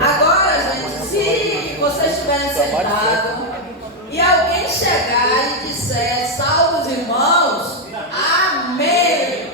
Agora, gente, se vocês estiverem sentados e alguém chegar e disser salve os irmãos, amém.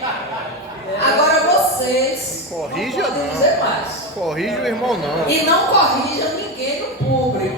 Agora vocês Corrija não podem não. dizer mais. Corrige o irmão não. E não corrija ninguém no público.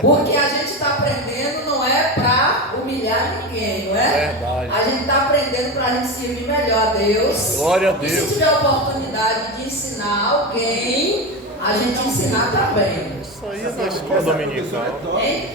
Porque a gente está aprendendo não é para humilhar ninguém, não é? Verdade. A gente está aprendendo para a gente servir melhor a Deus. Glória a E Deus. se tiver a oportunidade de ensinar alguém, a gente ensinar também. Isso aí é da escola dominical. Hein?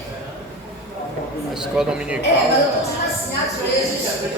A escola É, dominical. mas eu estou dizendo assim, às vezes. Isso, mas eu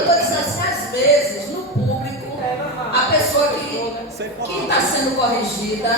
estou dizendo assim, às vezes, no público, a pessoa que está sendo corrigida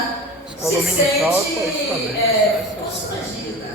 Escola se dominical sente faz isso também. constrangida.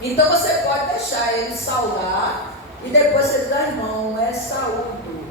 Então você pode deixar ele saudar e depois você diz: irmão, é saúdo.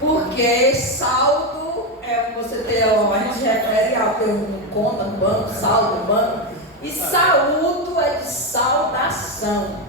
Porque saldo é você ter, a gente refere ao ter conta no banco, saldo no banco. E saúdo é de saudação.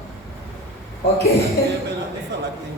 Ok? É melhor nem falar que tem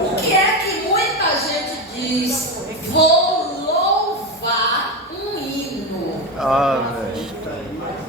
O que é que muita gente diz? Vou louvar um hino. Ah, velho.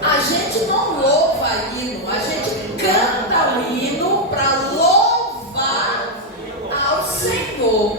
A gente não louva hino, a gente canta o hino para louvar ao Senhor.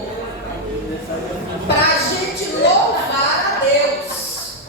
Para a gente louvar a Deus.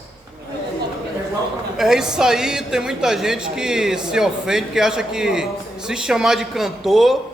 É isso aí, tem muita gente que se ofende, que acha que se chamar de cantor,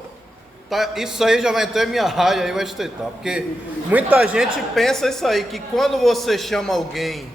tá, isso aí já vai entrar em minha rádio, aí vai estreitar. Porque muita gente pensa isso aí, que quando você chama alguém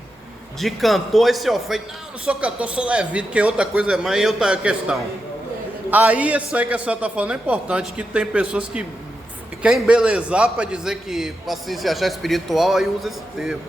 de cantor, aí se ofende. Não, não sou cantor, sou levita, que é outra coisa, mas é outra questão. Aí isso aí que a senhora está falando é importante, que tem pessoas que querem embelezar para dizer que, assim, se achar espiritual, aí usa esse termo.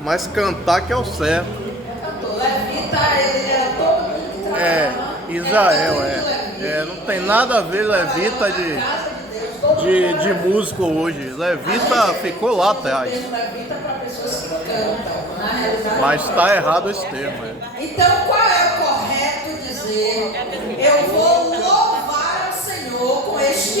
Mas cantar que é o certo. Cantor levita, ele era todo mundo que trabalhava. Israel, Era todo mundo levita. não tem nada a ver levita Na casa de Deus, todo mundo era de músico hoje. Levita ficou lá atrás. Levita para pessoas que cantam. Na realidade, Mas está errado esse termo. Então, qual é o correto dizer? Eu vou louvar ao Senhor com este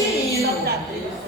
hino.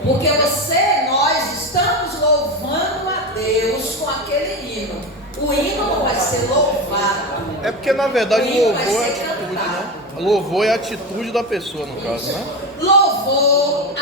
Porque nós estamos louvando a Deus com aquele hino. O hino não vai ser louvado. É porque na verdade O hino vai louvor é ser atitude, cantado. né? Louvor é a atitude da pessoa, no caso, né? Louvor,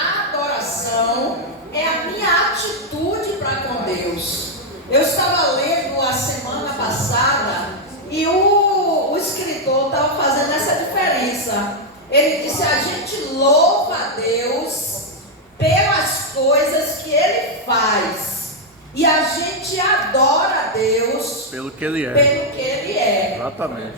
adoração é a minha atitude para com Deus. Eu estava lendo a semana passada e o escritor estava fazendo essa diferença. Ele disse: a gente louva a Deus pelas coisas que Ele faz, e a gente adora a Deus Pelo que ele é. pelo que Ele é. Exatamente.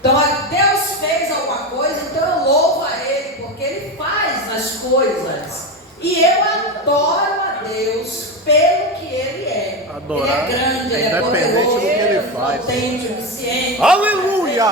Então Deus fez alguma coisa, então eu louvo a Ele por porque Ele faz as coisas. E eu adoro a Deus pelo que Ele é. Adorar, Ele é grande, Ele é independente poderoso, do que Ele é faz. potente, onisciente. Aleluia!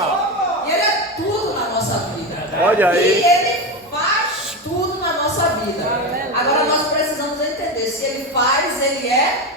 E Ele é tudo na nossa vida. Olha aí. E Ele faz tudo na nossa vida. Agora nós precisamos entender, se Ele faz, Ele é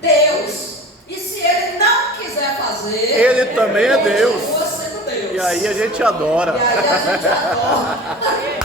Deus. E se Ele não quiser fazer, Ele também é Deus. continua sendo Deus. E aí a gente adora. E aí a gente adora.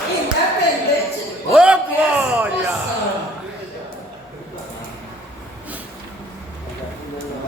Independente de Ô, qualquer glória! situação.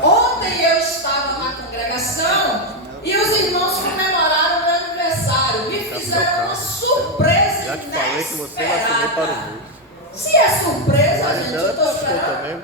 Ontem eu estava na congregação e os irmãos comemoraram o meu aniversário. Me fizeram uma surpresa Já te falei que você vai subir para o inesperada. mundo. Se é surpresa, O marido gente, dela eu é estou pastor esperando. também.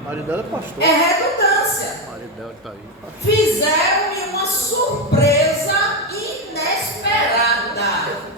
O marido dela é pastor. É redundância. O marido dela que tá aí. Fizeram-me uma surpresa inesperada.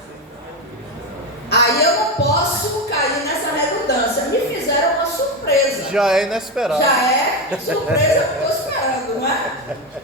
Aí eu não posso cair nessa redundância. Me fizeram uma surpresa. Já é inesperado. Já é surpresa que eu estou esperando, não é?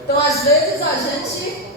Então, às vezes, a gente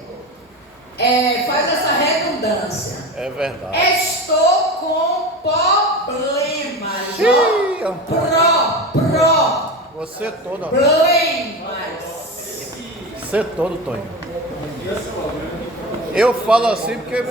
faz essa redundância. É verdade. Estou com problemas. Ih, Você todo, Problemas. você todo, Tonho. Eu falo assim porque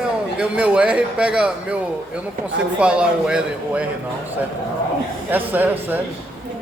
meu R pega meu. Eu não consigo falar o R não, certo? Não. É sério, é sério.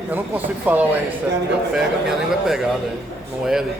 Eu não consigo falar o R certo, porque eu pego, minha língua é pegada no R.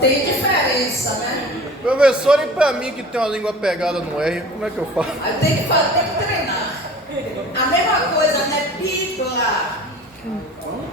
Tem diferença, né? Professor, e pra mim que tem uma língua pegada no R, como é que eu faço? Aí tem que treinar. A mesma coisa, né? Bíblia.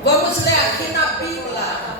Vamos ler aqui na Bíblia.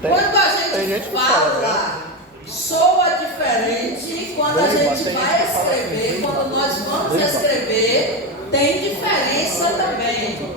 Quando a tem gente gente que fala, fala, soa diferente. Quando a gente vai escrever, quando nós vamos escrever, tem diferença também.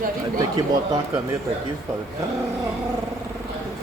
Vai ter que botar uma caneta aqui e fazer.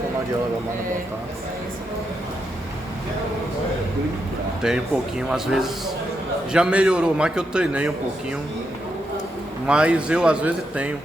Como a diáloga manda botar. Tem um pouquinho, às vezes. Já melhorou mais que eu treinei um pouquinho. Mas eu às vezes tenho.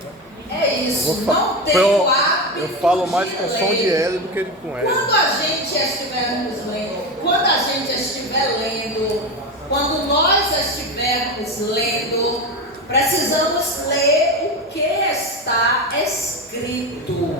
É isso, Vou não fa- tem eu- o hábito Eu falo mais de com som de ler. L do que com L. Quando a gente estivermos lendo, quando a gente estiver lendo, quando nós estivermos lendo, precisamos ler o que está escrito.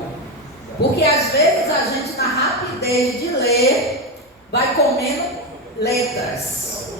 Porque às vezes a gente, na rapidez de ler, vai comendo letras.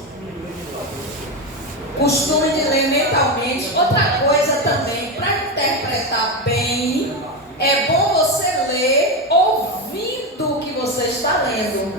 Costume de ler mentalmente. Outra coisa também, para interpretar bem, é bom você ler ouvindo o que você está lendo.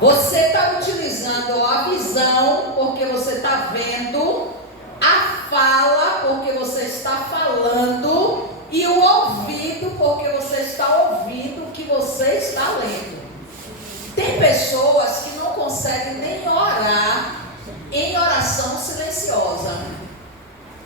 Você está utilizando a visão, porque você está vendo, a fala, porque você está falando, e o ouvido, porque você está ouvindo o que você está lendo. Tem pessoas que não conseguem nem orar em oração silenciosa.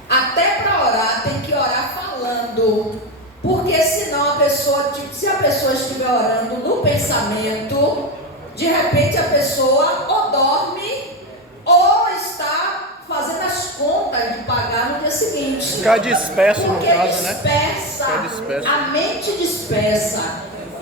Até para orar tem que orar falando, porque senão a pessoa, se a pessoa estiver orando no pensamento, de repente a pessoa ou dorme ou está fazendo as contas de pagar no dia seguinte. Ficar disperso no Porque caso, né? dispersa, Ficar disperso. a mente dispersa.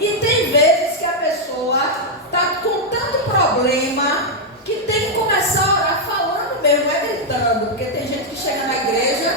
E tem vezes que a pessoa está com tanto problema que tem que começar a orar falando mesmo, não é gritando, porque tem gente que chega na igreja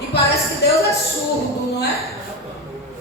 e parece que Deus é surdo, não é?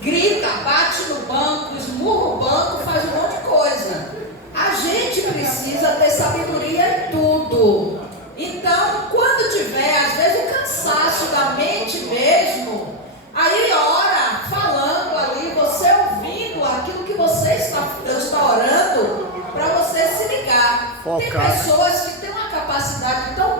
Grita, bate no banco, esmurra o banco, faz um monte de coisa. A gente precisa ter sabedoria em tudo. Então, quando tiver, às vezes, o cansaço da mente mesmo, aí ora, falando ali, você ouvindo aquilo que você está orando, para você se ligar. Focar, tem pessoas que têm uma capacidade tão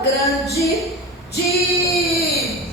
grande de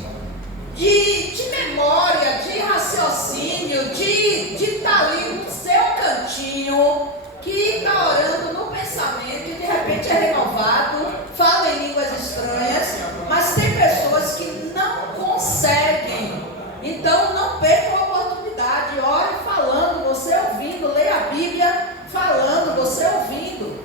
memória, de raciocínio, de estar ali no seu cantinho, que está orando no pensamento e de repente é renovado, fala em línguas estranhas, mas tem pessoas que não conseguem. Então não percam a oportunidade, ore falando, você ouvindo, leia a Bíblia falando, você ouvindo.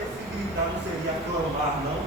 Esse gritar não seria clamar, não?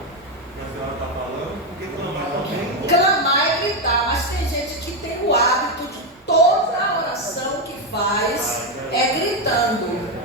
Que a senhora está falando? Porque clamar também. Clamar é gritar, mas tem gente que tem o hábito de toda a oração que faz é gritando.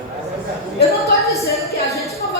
Eu não estou dizendo que a gente não vai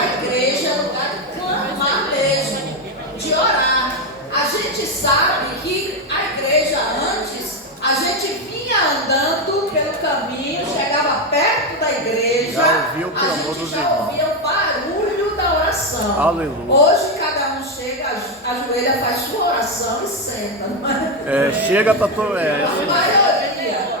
sabe que a igreja antes, a gente vinha andando pelo caminho, chegava perto da igreja, Já ouvia o a clamor gente dos já irmãos. ouvia o barulho da oração. Aleluia. Hoje cada um chega, ajoelha, faz sua oração e senta. Não é? Chega pra tu. A maioria.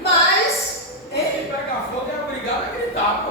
Mas, Quem pega fogo é obrigado a gritar, pô.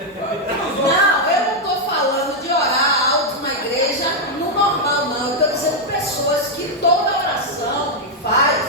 não, eu não estou falando de orar alto na igreja no normal, não. Eu estou dizendo pessoas que toda oração que faz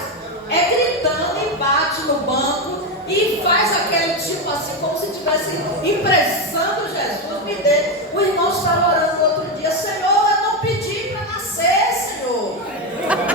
é gritando e bate no banco e faz aquele tipo assim, como se estivesse impressando Jesus. Me dê. O irmão estava orando no outro dia: Senhor, eu não pedi para nascer, Senhor,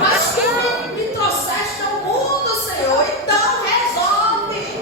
mas tu me trouxeste ao mundo, Senhor, então resolve.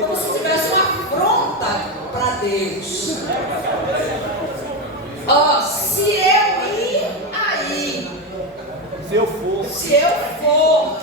Como se tivesse uma afronta para Deus. Ó, se eu ir aí, Se eu for. se eu for,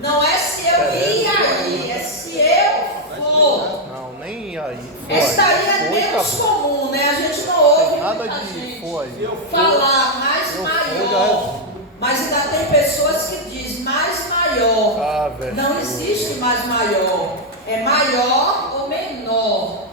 não é se eu ir aí, é se eu for. Não, nem aí. Essa daí é menos comum, né? A gente não ouve Nada muita de gente for aí. falar mais maior. Mas ainda tem pessoas que dizem mais maior. Ah, velho. Não existe mais maior. É maior ou menor.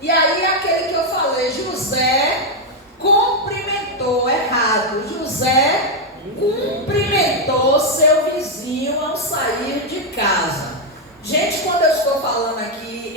E aí aquele que eu falei, José cumprimentou errado. José cumprimentou seu vizinho ao sair de casa. Gente, quando eu estou falando aqui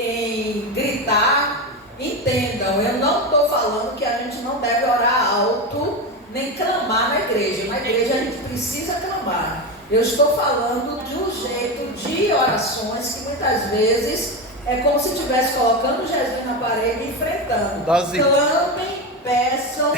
em gritar, entendam, eu não estou falando que a gente não deve orar alto nem clamar na igreja. Na igreja a gente precisa clamar. Eu estou falando de um jeito de orações que muitas vezes é como se estivesse colocando Jesus na parede e enfrentando. Clamem, peçam,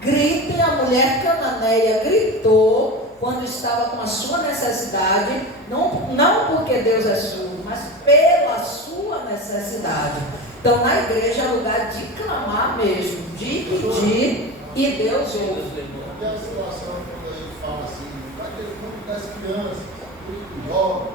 gritem. A mulher cananeia gritou quando estava com a sua necessidade, não porque Deus é surdo, mas pela sua necessidade. Então na igreja é lugar de clamar mesmo, de pedir, e Deus ouve. Aquela situação quando a gente fala assim, aquele grupo das crianças, grupo do jovem,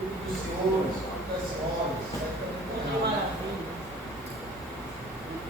grupo dos senhores, grupo das senhoras.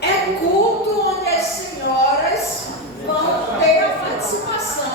É culto onde as senhoras vão ter a participação.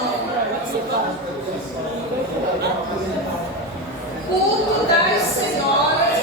Culto das senhoras.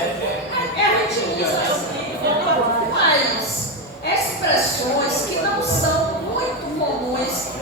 A gente usa assim algumas expressões que não são muito comuns,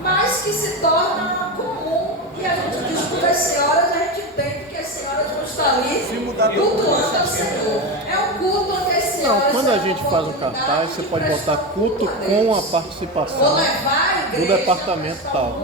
mas que se tornam comum. E a gente diz que as senhoras, a gente entende que as senhoras vão estar ali cultuando ao Senhor. É um culto onde as senhoras. Não, quando a gente faz um cartaz, você pode botar culto com a participação do departamento e tal.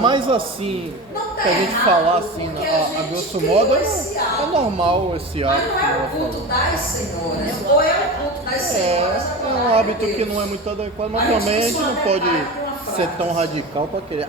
Mas assim, que a gente falar assim, a grosso modo, é normal esse hábito. Mas não é o culto das senhoras, ou é o culto das senhoras. É um hábito que não é muito adequado, mas também a gente não pode ser tão radical para querer.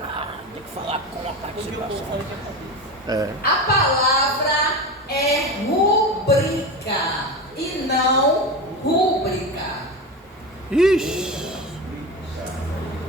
Tem que falar com a participação. A palavra é rubrica e não rúbrica. Ixi!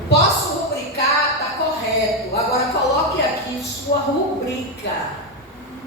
Posso rubricar? Está correto. Agora coloque aqui sua rubrica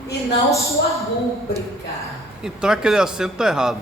e não sua rúbrica. Então aquele acento tá errado.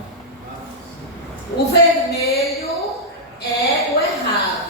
O vermelho é o errado.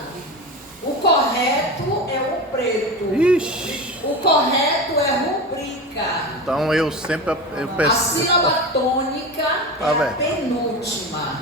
O correto é o preto. Ixi! O correto é rubrica. Então eu sempre A penso. sílaba tônica é a velho. penúltima.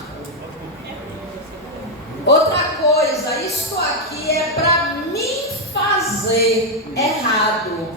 Outra coisa, isto aqui é para mim fazer errado.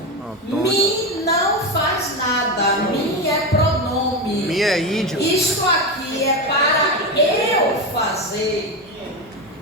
Mim não faz nada. Mim é pronome. Mim é índio. Isto aqui é para eu fazer.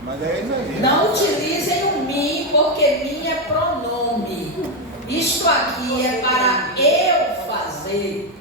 Mas é exagero. Não utilizem o mim, porque mim é pronome. Isto aqui é para eu fazer.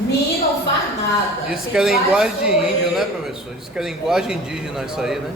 Mim não faz nada. Isso Quem que é faz linguagem de sou índio, eu. né, professor? Isso que é linguagem indígena, isso aí, né?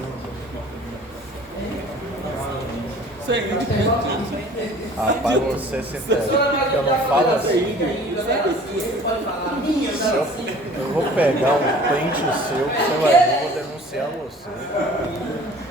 Rapaz, você se entende. Eu não falo assim. Eu vou pegar um print seu que você vai ver, eu vou denunciar você.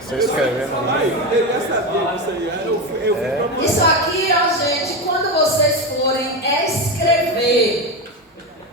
Você escrevendo ali. Isso aqui, ó, gente, quando vocês forem escrever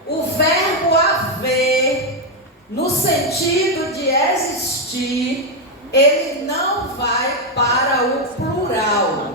o verbo haver no sentido de existir, ele não vai para o plural.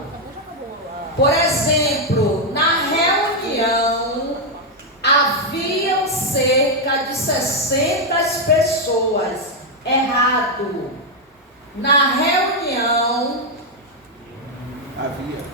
Por exemplo, na reunião haviam cerca de 60 pessoas. Errado. Na reunião havia.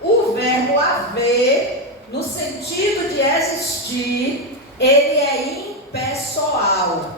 O verbo haver, no sentido de existir, ele é impessoal.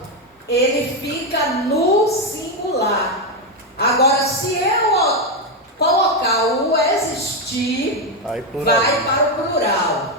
Ele fica no singular. Agora, se eu colocar o existir, vai para o plural.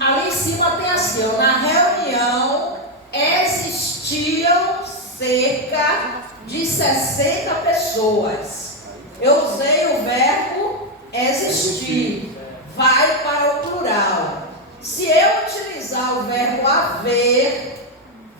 Ali em cima tem assim, ó, na reunião existiam cerca de 60 pessoas. Eu usei o verbo existir, vai para o plural. Se eu utilizar o verbo haver,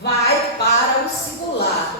vai para o singular.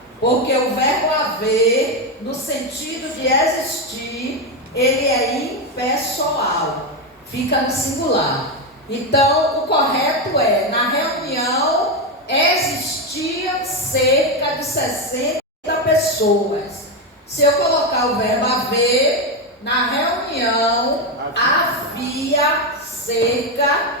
Porque o verbo haver, no sentido de existir, ele é impessoal, fica no singular. Então, o correto é, na reunião existiam cerca de 60 pessoas. Se eu colocar o verbo haver, na reunião havia cerca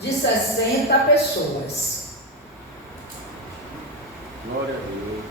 de 60 pessoas. Glória a Deus.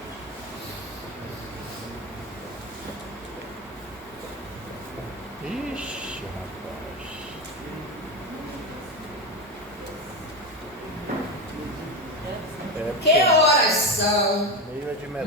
Ixi, rapaz. Que horas são?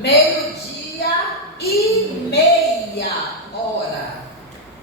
Meio-dia e meia hora.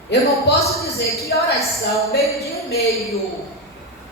Eu não posso dizer que horas são, meio-dia e meio.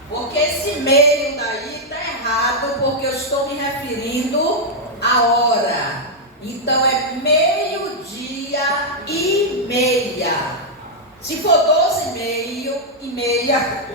Porque esse meio daí está errado, porque eu estou me referindo à hora. Então é meio-dia e meia. Se for 12h30,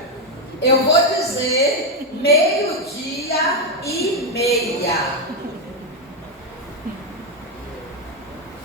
eu vou dizer meio-dia e meia.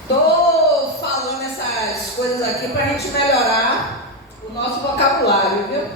Estou falando essas coisas aqui para a gente melhorar o nosso vocabulário, viu?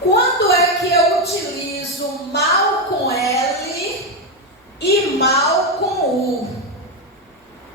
Quando é que eu utilizo mal com L e mal com U?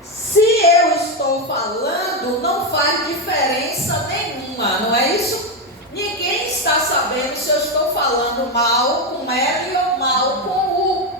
Se eu estou falando, não faz diferença nenhuma, não é isso? Ninguém está sabendo se eu estou falando mal com L ou mal com U.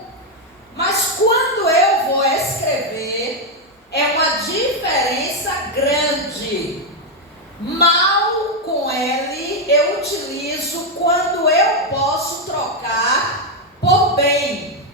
Mas quando eu vou escrever, é uma diferença grande. Mal com L eu utilizo quando eu posso trocar por bem.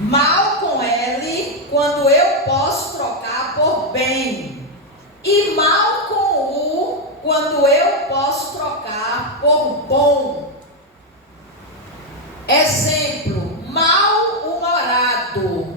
Mal com L quando eu posso trocar por bem. E mal com U quando eu posso trocar por bom. Exemplo, mal-humorado,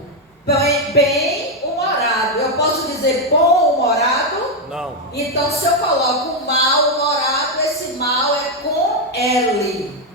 bem-humorado. Eu posso dizer bom-humorado? Não. Então, se eu coloco mal-humorado, esse mal é com L.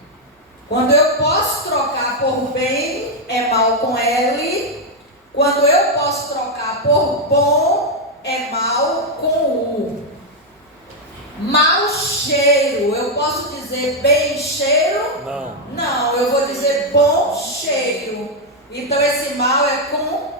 Quando eu posso trocar por bem, é mal com L. Quando eu posso trocar por bom, é mal com U. Mau cheiro, eu posso dizer bem cheiro? Não. Não, eu vou dizer bom cheiro. Então esse mal é com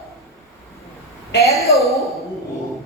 L ou U?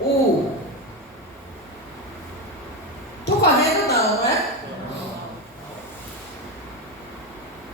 U. Tô correndo não, né?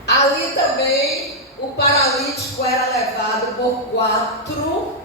Ali também o paralítico era levado por 4,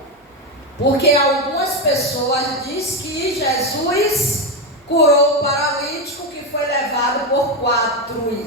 porque algumas pessoas dizem que Jesus curou o paralítico que foi levado por 4.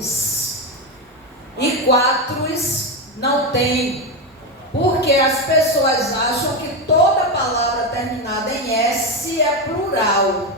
E 4 não tem. Porque as pessoas acham que toda palavra terminada em S é plural.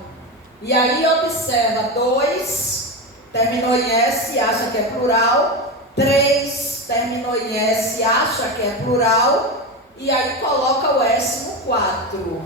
E aí observa, 2 terminou em S, acha que é plural. 3 terminou em S, acha que é plural. E aí coloca o S no 4.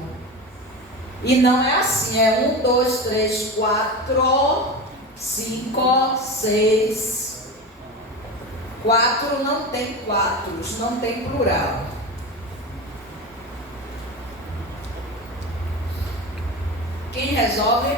E não é assim, é 1, 2, 3, 4, 5, 6. 4 não tem 4, não tem plural. Quem resolve?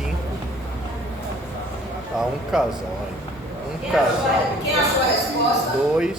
5. Ah, um casal aí. Um casal. Quem achou a resposta? 2,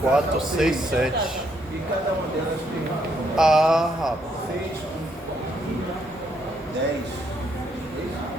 4, 6, 7. E cada uma delas tem Ah, rapaz. 6, 10.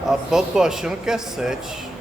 Rapaz, eu tô achando que é 7.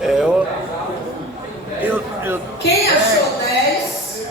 É, eu Quem achou 10?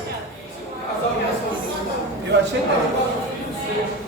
Eu achei 10.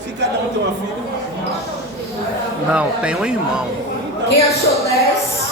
Se cada um tem uma filha, não, tem um irmão. Quem achou 10?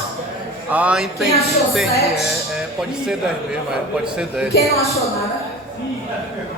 Ah, entendi, Quem achou entendi. 7? Pode ser 10 mesmo, pode ser 10. Quem não achou nada?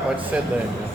Pode ser 10 mesmo.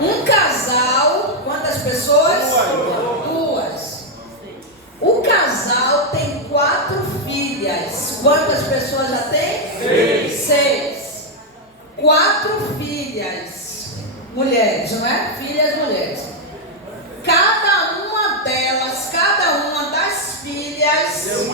Um casal, quantas pessoas? 2. O casal tem 4 filhas. Quantas pessoas já tem? 6. 4 filhas. Mulheres, não é? Filhas, mulheres. Cada uma delas, cada uma das filhas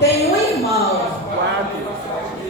tem um irmão. 4,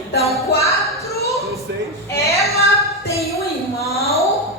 Então, 4. 6. Ela tem um irmão.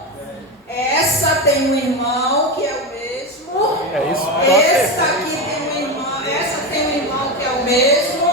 Essa tem um irmão que é o mesmo. É isso. Essa aqui tem um irmão. Essa tem um irmão que é o mesmo.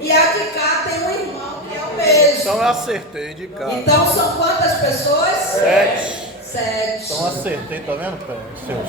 E a de cá tem um irmão que é o mesmo. Então eu acertei de cara. Então são quantas pessoas? 7. 7. Então acertei, tá vendo?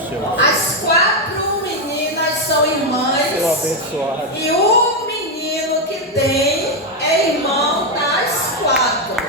Seu As 4 meninas são irmãs. abençoado. E o menino que tem é irmão das 4.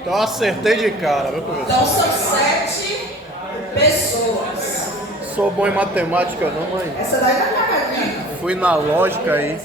Então eu acertei de cara, viu, professor? Então são 7 pessoas. Sou bom em matemática não, mãe. Essa daí não é cavadinha. Fui na lógica aí.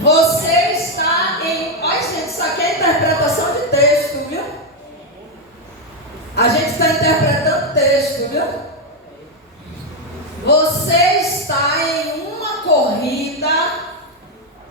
Você está em. Olha, gente, isso aqui é interpretação de texto, viu? A gente está interpretando texto, viu? Você está em uma corrida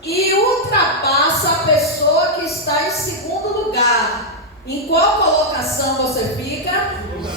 e ultrapassa a pessoa que está em segundo lugar. Em qual colocação você fica?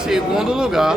Segundo lugar.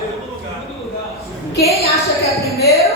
Quem acha que é primeiro?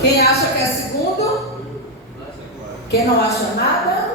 Quem acha que é segundo? Quem não acha nada?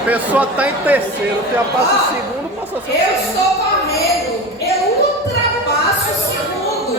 A pessoa tá em terceiro, você já passa o segundo, passa o Eu segundo. estou correndo, eu ultrapasso o segundo.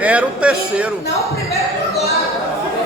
Era o terceiro. Não, o primeiro lugar.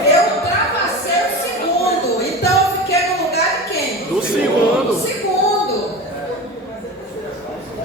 Eu ultrapassei o segundo. Então eu fiquei no lugar de quem? Do segundo. Do segundo.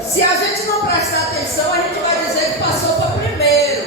Se a gente não prestar atenção, a gente vai dizer que passou para primeiro.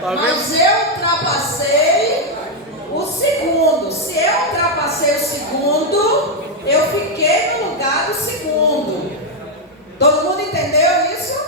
Tá vendo? Mas eu ultrapassei o segundo. Se eu ultrapassei o segundo, eu fiquei no lugar do segundo. Todo mundo entendeu isso?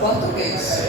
Português.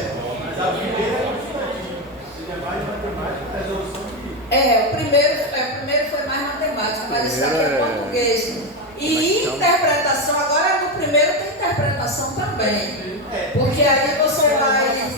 O primeiro foi mais matemática, mas isso aqui é português. E interpretação, agora no primeiro tem interpretação também. Porque aí você vai.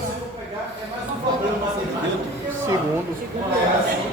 Segundo.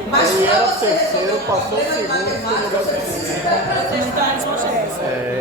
Mas Ele para era você terceiro, resolver o passou problema de segundo, matemática, ficou no você precisa interpretar.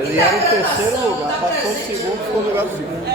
Ele era o terceiro lugar, passou o segundo, ficou no lugar do segundo.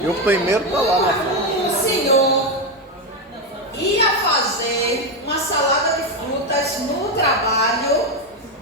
E o primeiro tá lá na frente. O senhor ia fazer uma salada de frutas no trabalho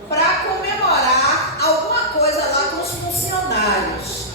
para comemorar alguma coisa lá com os funcionários.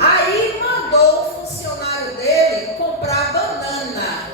Aí mandou o funcionário dele comprar banana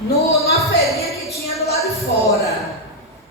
numa feirinha que tinha do lado de fora.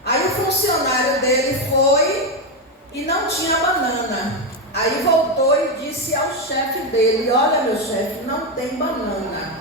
Aí o funcionário dele foi e não tinha banana. Aí voltou e disse ao chefe dele: olha, meu chefe, não tem banana.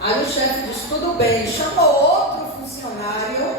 Aí o chefe disse: tudo bem. Chamou outro funcionário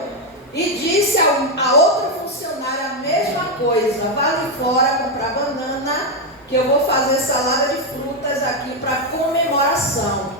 e disse a outro funcionário a mesma coisa: vá ali fora comprar banana, que eu vou fazer salada de frutas aqui para comemoração.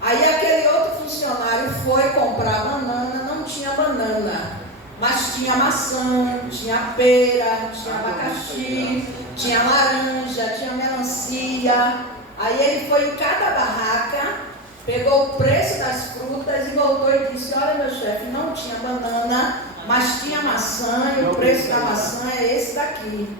Aí aquele outro funcionário foi comprar banana, não tinha banana, mas tinha maçã, tinha pera, tinha abacaxi, tinha laranja, tinha melancia. Aí ele foi em cada barraca, pegou o preço das frutas e voltou e disse: olha, meu chefe, não tinha banana, mas tinha maçã e o preço da maçã é esse daqui.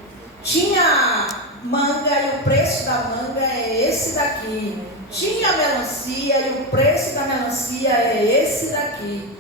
Tinha manga e o preço da manga é esse daqui. Tinha melancia e o preço da melancia é esse daqui.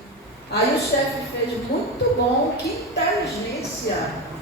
Aí o chefe fez, muito bom, que inteligência.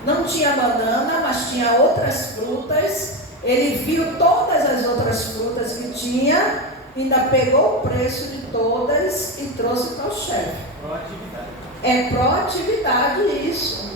Não tinha banana, mas tinha outras frutas. Ele viu todas as outras frutas que tinha, ainda pegou o preço de todas e trouxe para o chefe. Proatividade. É proatividade isso.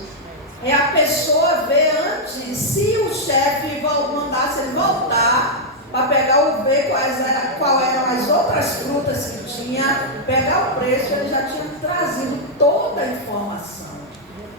É a pessoa ver antes, se o chefe mandasse ele voltar para pegar ver qual eram as outras frutas que tinha, pegar o preço, ele já tinha trazido toda a informação.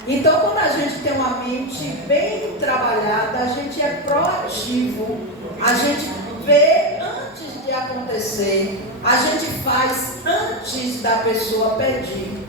Então, quando a gente tem uma mente bem trabalhada, a gente é proativo, a gente vê antes de acontecer, a gente faz antes da pessoa pedir.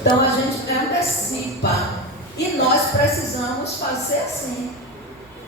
Então, a gente antecipa. E nós precisamos fazer assim,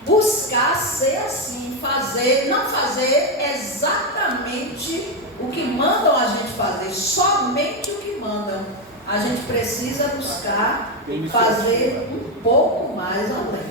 buscar ser assim, não fazer exatamente o que mandam a gente fazer, somente o que mandam. A gente precisa buscar fazer um pouco mais além.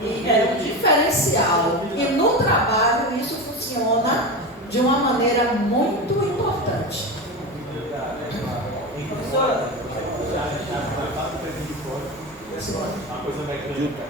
E é um diferencial. E no trabalho isso funciona de uma maneira muito importante. Professora, uma coisa mecânica.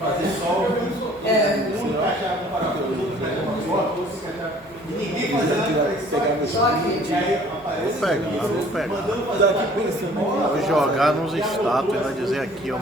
Fazer só um encaixar com parafuso, e ninguém fazendo Vou pegar. Vou jogar nos status e vai dizer aqui, ó,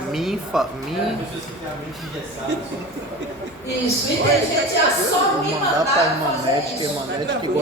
Isso, e tem gente só me mandar fazer isso.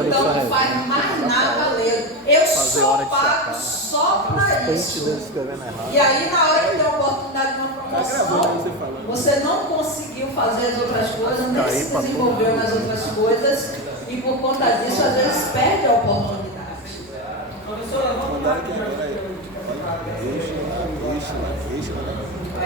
Então não faz mais nada a ler. Eu só pago só para isso. E aí na hora que tem a oportunidade de uma promoção, você não conseguiu fazer as outras coisas, nem se desenvolveu nas outras coisas, e por conta disso às vezes perde a oportunidade. Professora, vamos lá.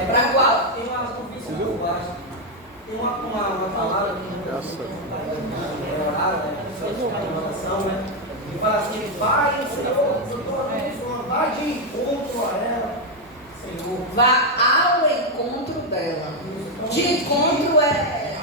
Para qual? Tem uma convicção por baixo. Tem uma palavra que que fala assim, vai, Senhor, vai de encontro a ela, Senhor. Vá ao encontro dela. De encontro é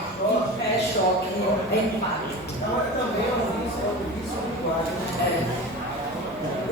choque, é impacto. Não, é também isso muito mais.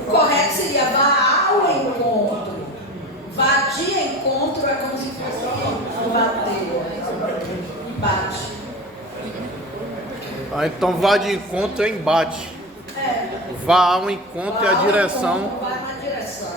O correto seria vá ao encontro. Vá de encontro é como se fosse bater. Embate. Então vá de encontro é embate. Vá ao encontro é a direção. Vai na direção.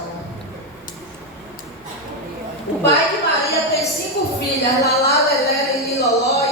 O pai de Maria tem 5 filhas, Lalá, Lelé, Lili, Loló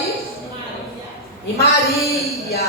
e Maria.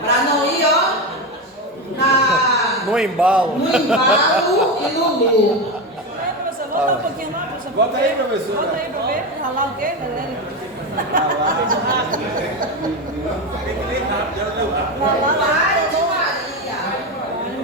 Para não ir, no embalo. No embalo e Lulu. Professor, volta um pouquinho lá, professor. Bota aí, professor. Bota aí pra ver. Ralar o quê? O pai de Maria.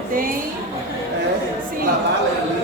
Tem. Sim. Lalá, Lelê.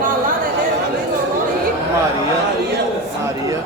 Lalá, Lelê, Loló e Maria.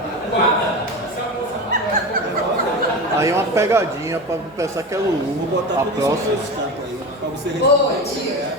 Aí uma pegadinha pra pensar que é Lulu. Vou botar A próxima. estampa aí, pra você Boa, tira.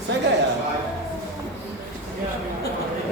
Você ganhar.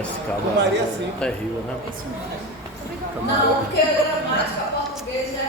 Esse cara Maria, sim. terrível, né? Não, porque a gramática portuguesa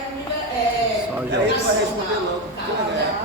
é Só Aí já. ele vai responder logo.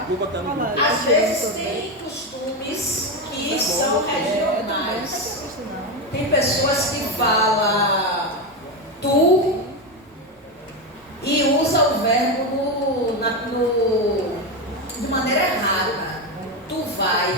Vou botar no grupo. às vezes tem costumes que são regionais. Tem pessoas que falam tu e usa o verbo de maneira errada. Tu vai.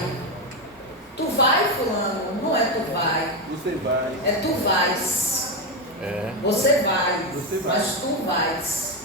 Tu vai, fulano. Não é tu vai. Você vai. É tu vais. Você vai. Mas tu vais.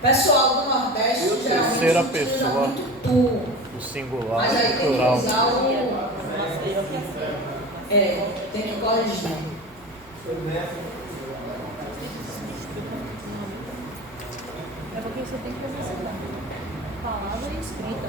Pessoal do Nordeste geralmente Terceira utiliza pessoa. muito tu. O singular, Mas aí o tem que plural. usar o... tem que corrigir. É porque você tem que exercitar. Palavra e escrita.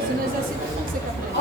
Você não exercita, como você quer aprender?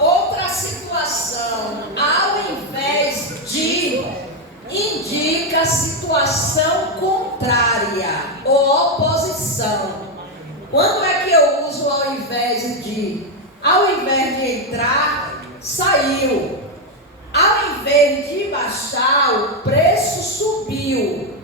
Outra situação, ao invés de, indica situação contrária ou oposição. Quando é que eu uso ao invés de? Ao invés de entrar, saiu. Ao invés de baixar, o preço subiu.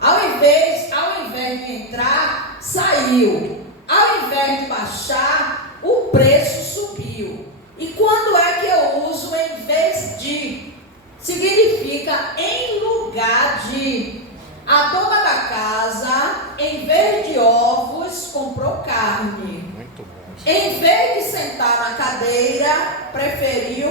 Ao invés de entrar, saiu. Ao invés de baixar, o preço subiu. E quando é que eu uso em vez de? Significa em lugar de. A dona da casa, em vez de ovos, comprou carne. Muito bom. Em vez de sentar na cadeira, preferiu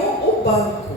o banco.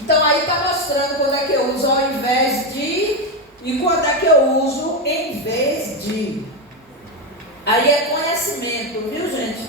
Então aí está mostrando quando é que eu uso ao invés de e quando é que eu uso em vez de. Aí é conhecimento, viu, gente?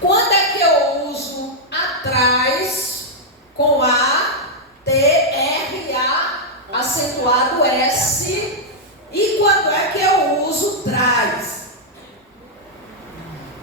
Quando é que eu uso atrás com A, T, R, A, acentuado S? E quando é que eu uso trás?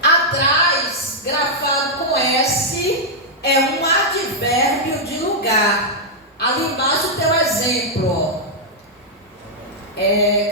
Atrás, grafado com S, é um advérbio de lugar. Ali embaixo tem um exemplo, ó.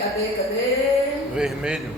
Cadê? Vermelho.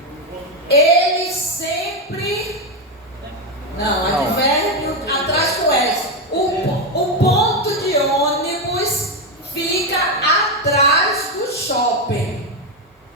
Ele sempre... Não, advérbio atrás com S. O ponto de ônibus fica atrás do shopping.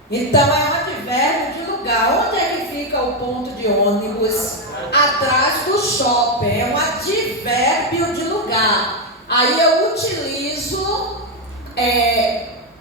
Então é um advérbio de lugar. Onde é que fica o ponto de ônibus? Atrás do shopping. É um advérbio de lugar. Aí eu utilizo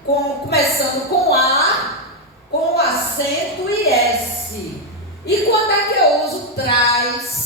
começando com A, com acento e S. E quando é que eu uso traz?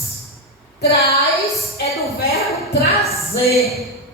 Traz é do verbo trazer.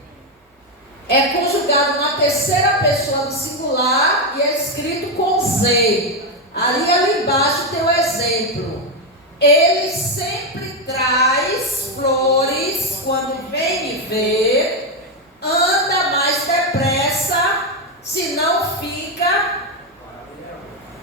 É conjugado na terceira pessoa do singular e é escrito com Z. Ali embaixo tem o exemplo. Ele sempre traz flores quando vem me ver, anda mais depressa, senão fica...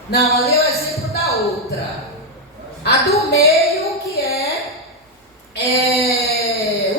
Não, ali é o exemplo da outra. A do meio que é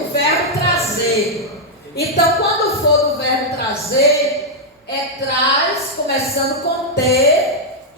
o verbo trazer. Então, quando for do verbo trazer, é traz, começando com T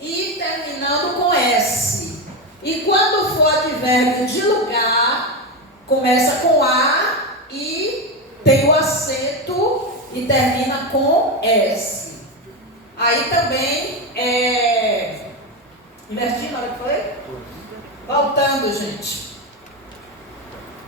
e terminando com S. E quando for advérbio de lugar, começa com A e tem o acento e termina com S. Aí também invertindo, olha que foi? Voltando, gente.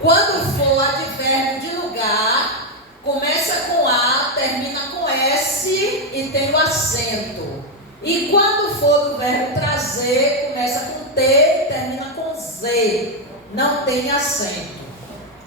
Quando for advérbio de lugar, começa com A, termina com S e tem o acento. E quando for do verbo trazer, começa com T e termina com Z. Não tem acento.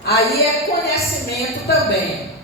Aí é conhecimento também.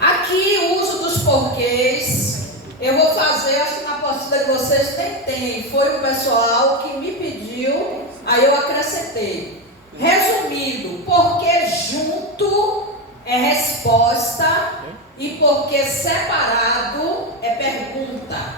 Aqui o uso dos porquês. Eu vou fazer, acho que na apostila de vocês tem. Foi o pessoal que me pediu, aí eu acrescentei. Resumindo, porque junto é resposta e porque separado é pergunta.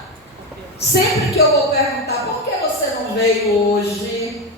Sempre que eu vou perguntar por que você não veio hoje,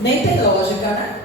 nem tem lógica, né?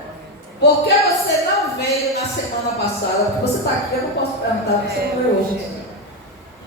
Por que você não veio na semana passada? Porque você está aqui, eu não posso perguntar por que você não veio hoje.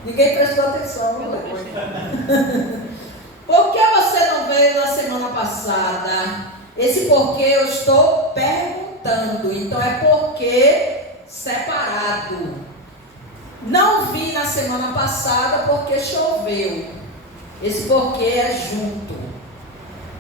Ninguém prestou atenção, não é? Por que você não veio na semana passada? Esse porquê eu estou perguntando. Então é porquê separado. Não vi na semana passada porque choveu. Esse porquê é junto.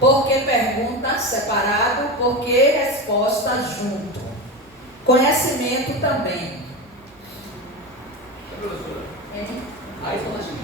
Porque pergunta separado, porque resposta junto. Conhecimento também. Aí fala assim,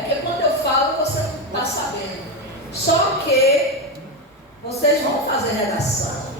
porque quando eu falo você não está sabendo. Só que vocês vão fazer redação,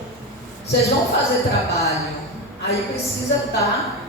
vocês vão fazer trabalho, aí precisa estar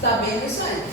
sabendo isso aí.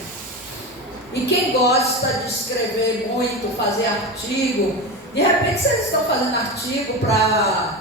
E quem gosta de escrever muito, fazer artigo, de repente vocês estão fazendo artigo para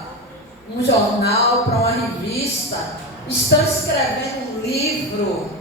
um jornal, para uma revista, estão escrevendo um livro,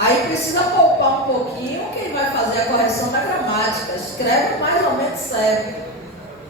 aí precisa poupar um pouquinho quem vai fazer a correção da gramática. Escreve mais ou menos certo,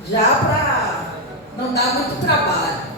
já para não dar muito trabalho.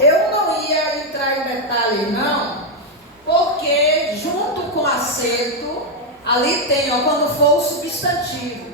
Eu não ia entrar em detalhe não, porque junto com acento, ali tem, ó, quando for o substantivo.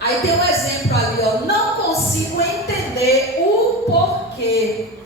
Aí tem um exemplo ali, ó, não consigo entender o porquê.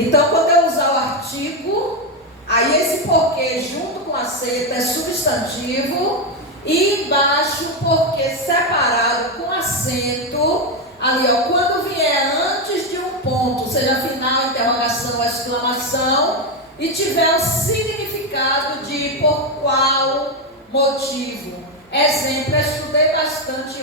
Então, quando eu usar o artigo, aí esse porquê junto com acento é substantivo e embaixo o porquê separado com acento, ali ó, quando vier antes de um ponto, seja final, interrogação, exclamação, e tiver o significado de por qual motivo. Exemplo, eu estudei bastante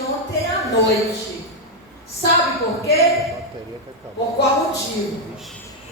ontem à noite. Sabe por quê? Por qual motivo?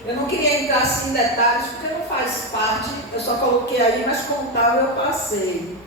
Eu não queria entrar assim em detalhes, porque não faz parte, eu só coloquei aí, mas contar eu passei.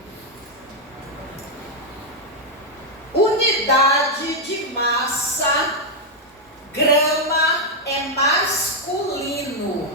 Unidade de massa, grama é masculino.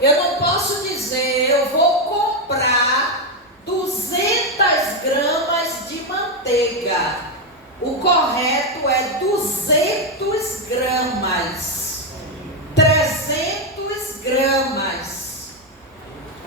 Eu não posso dizer, eu vou comprar 200 gramas de manteiga. O correto é 200 gramas, 300 gramas,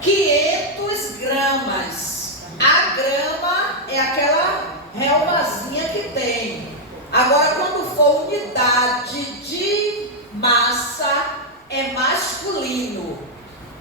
500 gramas. A grama é aquela relvazinha que tem. Agora, quando for unidade de massa, é masculino.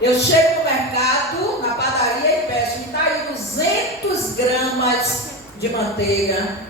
Eu chego no mercado, na padaria e peço, me dá aí 200 gramas de manteiga.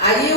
Aí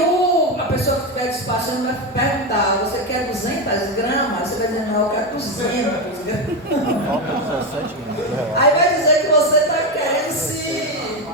a pessoa que estiver despachando vai perguntar, você quer 200 gramas? Você vai dizer, não, eu quero 200 gramas. Aí vai dizer que você está querendo se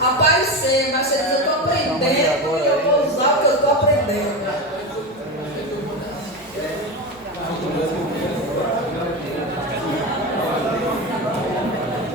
aparecer, mas você diz, eu estou aprendendo e eu vou usar o que eu estou aprendendo.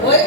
Oi?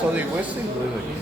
Só ligou esses dois aqui.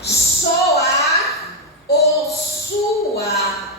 Soar ou suar?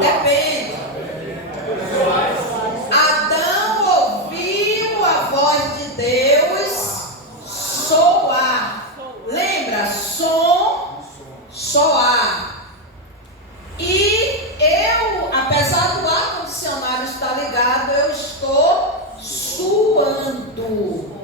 Depende. Adão ouviu a voz de Deus soar. Lembra? Som, soar. E eu, apesar do ar-condicionado estar ligado, eu estou suando.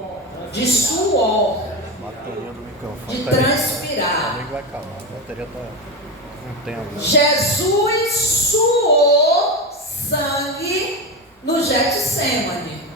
De suor. Bateria do microfone. De transpirar. Vai acabar. A bateria tá. Não tem a luz. Jesus suou sangue no Getsemane.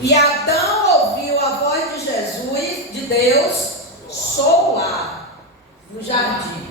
E Adão ouviu a voz de Jesus, de Deus, soar no jardim.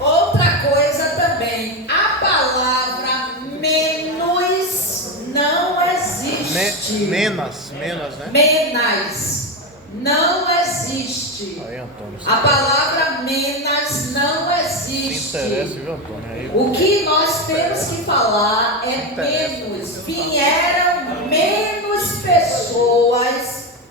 Outra coisa também, a palavra menos não existe. Menos, né? Menas não existe. Aí, Antônio. A palavra menos não existe. Se interessa, viu, Antônio? Aí, o que nós temos que falar é menos. Vieram menos pessoas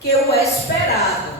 que o esperado.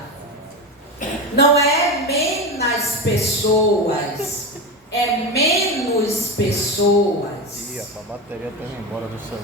Não é menos pessoas, é menos pessoas. Ih, a bateria tá indo embora do seu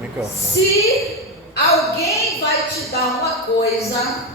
microfone. Se alguém vai te dar uma coisa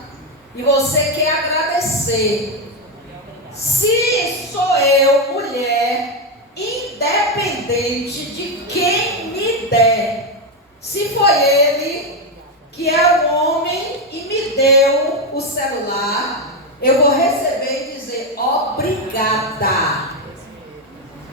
e você quer agradecer, se sou eu, mulher, independente de quem me der, se foi ele que é o homem e me deu o celular, eu vou receber e dizer obrigada.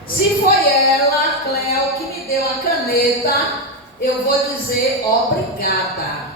Se foi ela, Cleo, que me deu a caneta, eu vou dizer obrigada.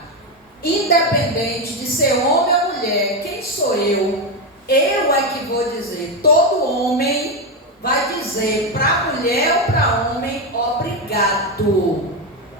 Independente de ser homem ou mulher, quem sou eu? Eu é que vou dizer. Todo homem vai dizer para a mulher ou para homem obrigado.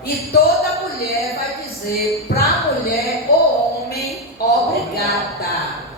E toda mulher vai dizer para a mulher ou homem obrigada.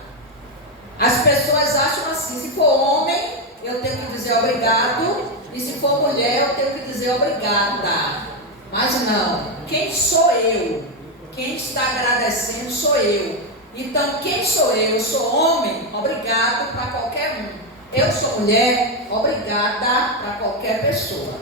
As pessoas acham assim, se for homem, eu tenho que dizer obrigado, e se for mulher, eu tenho que dizer obrigada. Mas não, quem sou eu? Quem está agradecendo sou eu. Então, quem sou eu? Eu sou homem, obrigado para qualquer um. Eu sou mulher, obrigada para qualquer pessoa.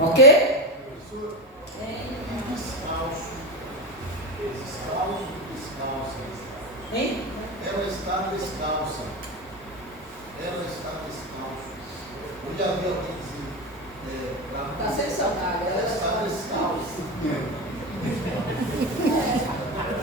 Ok? Hein? Ela está descalça. Ela está descalça. Eu já vi alguém dizer, Está sem saudade. ela está descalça.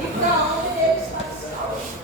E para homem ele está descalço.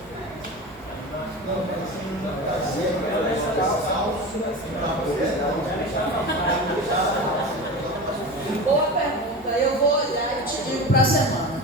Boa pergunta. Eu vou olhar e te digo para a semana.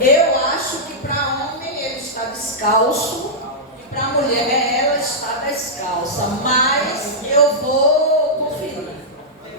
Eu acho que para homem ele está descalço e para mulher ela está descalça. Mas eu vou conferir.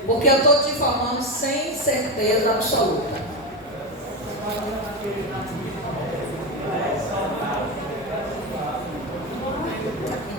Porque eu estou te informando sem certeza absoluta.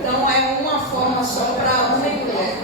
Então é uma forma só para homem e mulher.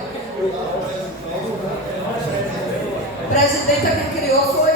O presidente é quem criou foi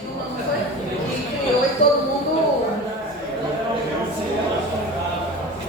Dilma, não foi? Que criou e todo mundo.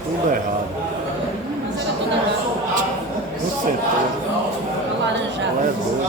Tudo errado. Mas era tudo errado. Com certeza. Alaranjado. Ela é doida.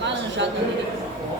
Alaranjado ali.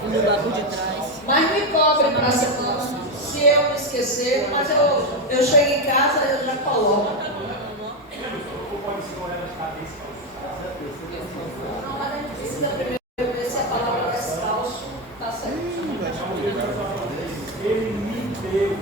Do lado de trás. Mas me cobre para a semana. Se eu me esquecer, mas eu chego em casa e eu já coloco. Não, mas a gente precisa primeiro ver se a palavra descalço está certa. Ele me deu.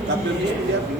Está previsto no dia 20.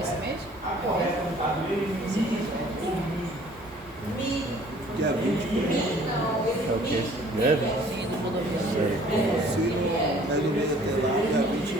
Esse mês? A correta não está dele, Dia 20. É o quê? Greve? Sei. Mas no mês até lá, dia 20.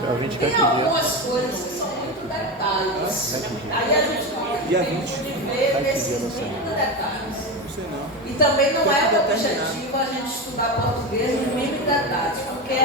Dia 20 que é Tem que dia? algumas coisas que são muito detalhes. Aí a gente não tem Dia tempo 20. de ver Vai que esses dia da muito semana? detalhes. Não sei não. E também não Tem é que o determinar. objetivo a gente estudar português nos mínimos detalhes, porque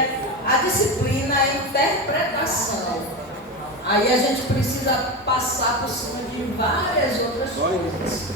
a disciplina é interpretação. Aí a gente precisa passar por cima de várias outras coisas.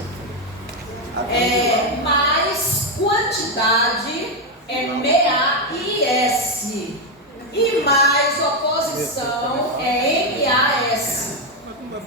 Mais quantidade é M-A-I-S. E mais oposição é M-A-S.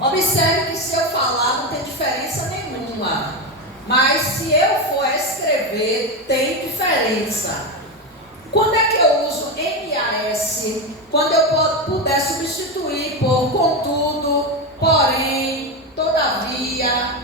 Observe que se eu falar não tem diferença nenhuma. Mas se eu for escrever, tem diferença. Quando é que eu uso M-A-S? Quando eu puder substituir por contudo, porém, todavia,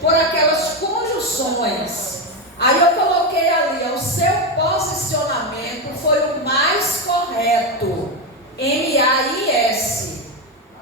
por aquelas conjunções. Aí eu coloquei ali, o seu posicionamento foi o mais correto. M-A-I-S.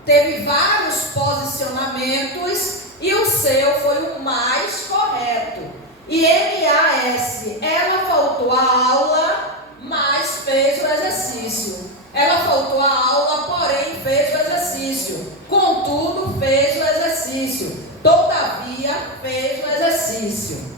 Teve vários posicionamentos e o seu foi o mais correto. E M-A-S, ela faltou a aula, mas fez o exercício. Ela faltou a aula, porém fez o exercício. Contudo, fez o exercício. Todavia, fez o exercício.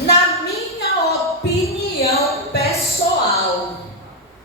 Na minha opinião pessoal,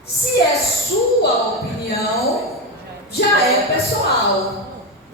se é sua opinião, já é pessoal.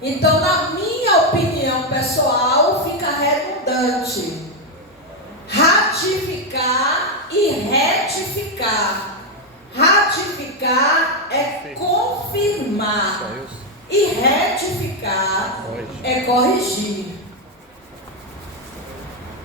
Então, na minha opinião pessoal, fica redundante. Ratificar e retificar. Ratificar é confirmar. E retificar é corrigir.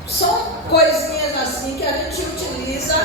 São coisinhas assim que a gente utiliza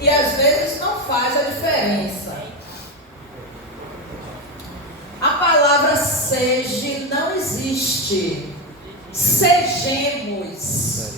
e às vezes não faz a diferença. A palavra seja não existe. Sejamos.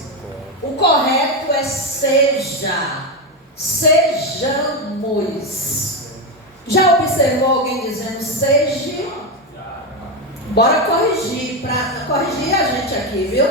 O correto é seja. Sejamos. Já observou alguém dizendo seja? Bora corrigir, para corrigir a gente aqui, viu?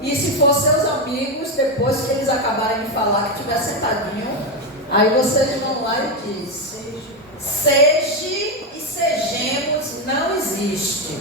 E se for seus amigos, depois que eles acabarem de falar, que estiver sentadinho, aí vocês vão lá e dizem: seja e sejamos não existe.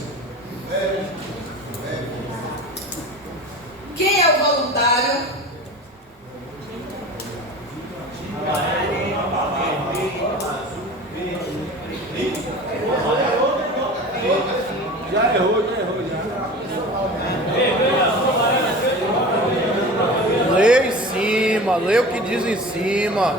Quem é o voluntário? Já errou, já. Lê em cima, lê o que diz em cima.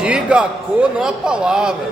Diga a cor, não a palavra.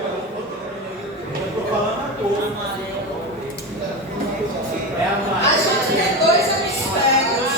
A gente tem dois hemisférios,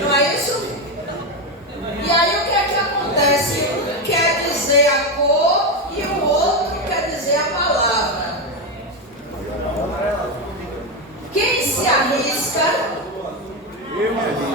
não é isso? E aí o que é que acontece? Um quer dizer a cor e o outro quer dizer a palavra. Quem se arrisca? Eu me arrisco.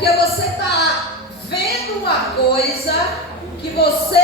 Porque você está vendo uma coisa que você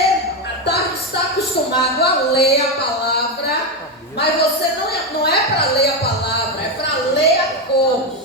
está acostumado a ler a palavra, mas você não é para ler a palavra, é para ler a cor.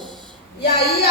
E aí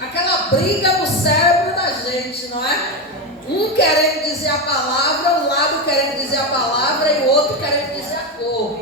aquela briga no cérebro da gente, não é? Um querendo dizer a palavra, um lado querendo dizer a palavra e o outro querendo dizer a cor.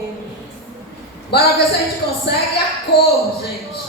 Bora ver se a gente consegue a cor, gente.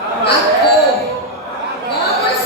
A cor. Vamos?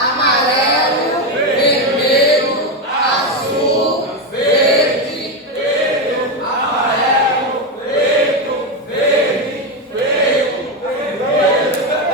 Amarelo, vermelho, azul, verde, preto, amarelo, preto, verde, preto,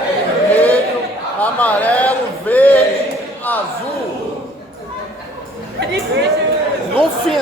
Vermelho, amarelo, verde, azul.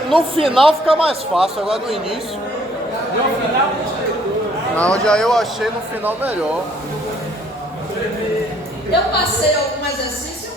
No final fica mais fácil, agora no início. Não, já eu achei no final melhor. Eu passei algum exercício?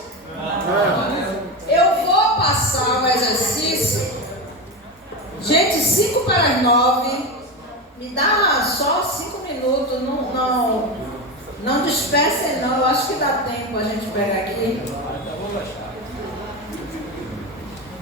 Eu vou passar um exercício. Gente, 5 para as 9. Me dá só 5 minutos. Não dispersem não. Eu acho que dá tempo a gente pegar aqui.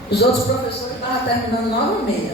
Os outros professores estavam terminando 9h30.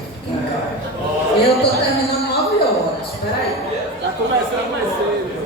Eu estou terminando 9 horas. Espera aí. Está começando mais cedo.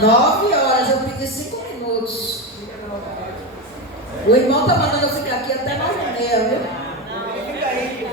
9 horas, eu pedi 5 minutos. O irmão está mandando eu ficar aqui até 9h30, viu? Fica aí.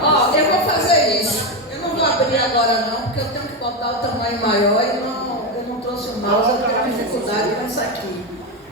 Ó, eu vou fazer isso. Eu não vou abrir agora não, porque eu tenho que botar o tamanho maior e eu não trouxe o mouse, eu tenho dificuldade com isso aqui.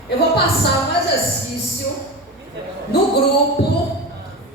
Eu vou passar um exercício no grupo,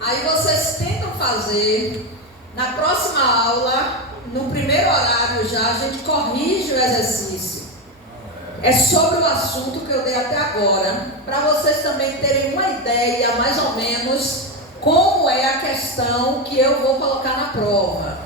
aí vocês tentam fazer. Na próxima aula, no primeiro horário já, a gente corrige o exercício. É sobre o assunto que eu dei até agora, para vocês também terem uma ideia, mais ou menos, como é a questão que eu vou colocar na prova.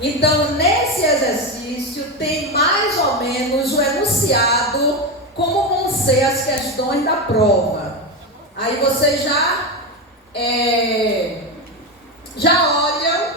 Então, nesse exercício, tem mais ou menos o enunciado, como vão ser as questões da prova. Aí vocês já olham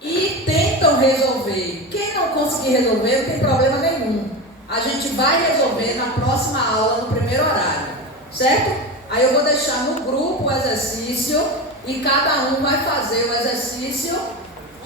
e tentam resolver. Quem não conseguir resolver, não tem problema nenhum. A gente vai resolver na próxima aula, no primeiro horário, certo? Aí eu vou deixar no grupo o exercício e cada um vai fazer o exercício,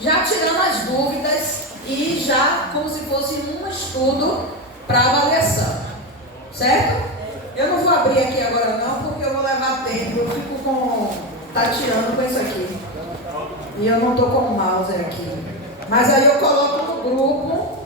já tirando as dúvidas e já como se fosse um estudo para avaliação, certo? Eu não vou abrir aqui agora não, porque eu vou levar tempo, eu fico tateando com isso aqui. E eu não estou com o mouse aqui. Mas aí eu coloco no grupo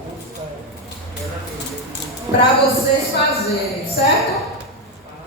para vocês fazerem, certo?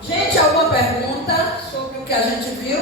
Gente, alguma pergunta sobre o que a gente viu?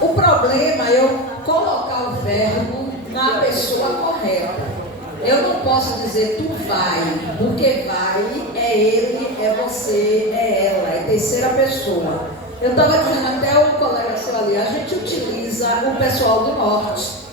O problema é eu colocar o verbo na pessoa correta. Eu não posso dizer tu vai, porque vai é ele, é você, é ela, é terceira pessoa. Eu estava dizendo até o colega seu ali, a gente utiliza o pessoal do norte.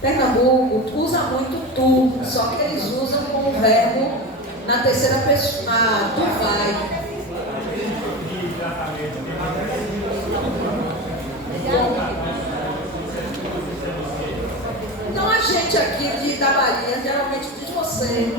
Pernambuco usa muito tu, só que eles usam com o verbo na terceira pessoa, na tu vai. Então a gente aqui da Bahia geralmente diz você.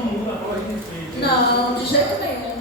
Não, de jeito nenhum.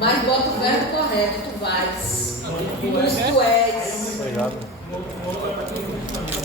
Mas bota o verbo correto, tu vais. Tu és. Obrigado.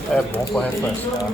É bom para refrescar.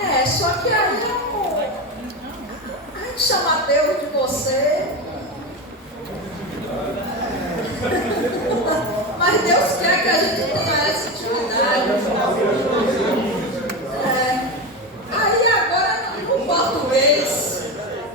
É, só que aí a gente chama Deus de você. Mas Deus quer que a gente tenha essa intimidade. Aí agora, no português,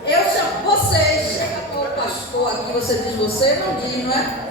eu chamo você, chega para o pastor aqui, você diz você, não diz, não é?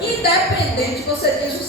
Independente, você diz o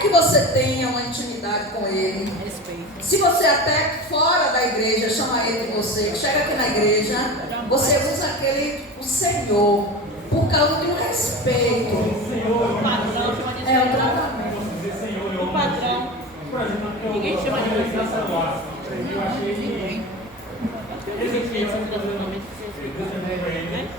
que você tenha uma intimidade com Ele. Se você até fora da igreja chama Ele de você, chega aqui na igreja, você usa o Senhor, por causa de um respeito. O padrão chama de É o tratamento. o padrão. Ninguém chama de Eu achei que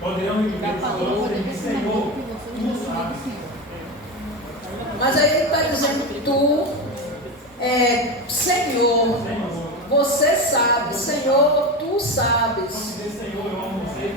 poderiam viver Senhor, tu sabes. Mas aí ele está dizendo, Senhor, você sabe, Senhor, tu sabes. Senhor, eu amo você.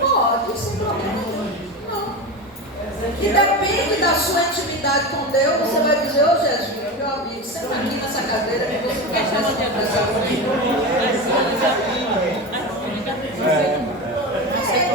Pode, sem problema nenhum. Não. E depende da sua intimidade com Deus, você vai dizer, ô Jesus, meu amigo, senta aqui nessa cadeira que você quer chamar de abraçar comigo.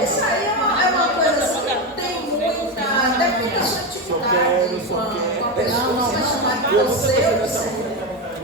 Isso aí é uma coisa assim, tem muita, depende da sua intimidade com a pessoa, você vai chamar de você ou de Senhor.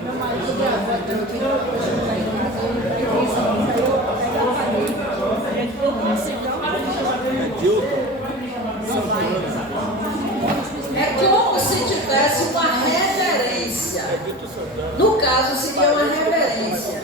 Meu marido vai ter que é como se tivesse uma reverência. No caso, seria uma reverência.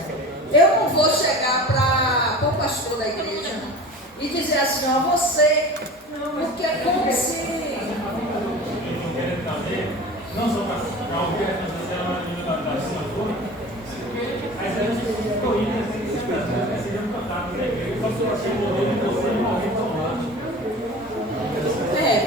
Eu não vou chegar para o pastor da igreja e dizer assim, ó, você, porque é como se... Não só para o que é uma da assinatura, mas elas ficam indo seriam cantadas na igreja. O pastor assim morreu e você morreu tão longe.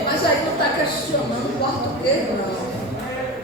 Mas aí não está questionando o português, não.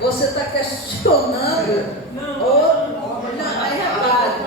Você está questionando aí repare.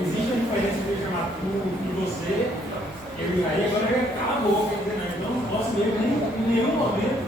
Existe a diferença entre chamar tu e você, aí agora acabou, não posso mesmo em nenhum momento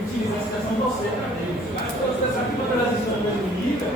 utilizar a expressão você para Deus. Você sabe que uma das histórias bíblicas,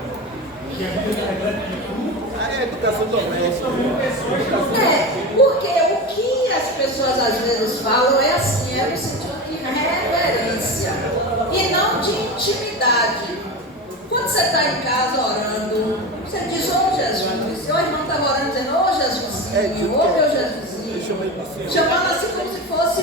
que a Bíblia é repleta de tudo, É educação doméstica. Porque o que as pessoas às vezes falam é assim, é no sentido de reverência e não de intimidade. Quando você está em casa orando, você diz, ô Jesus, seu irmão estava orando dizendo, ô Jesusinho, ô meu Jesusinho, chamando assim como se fosse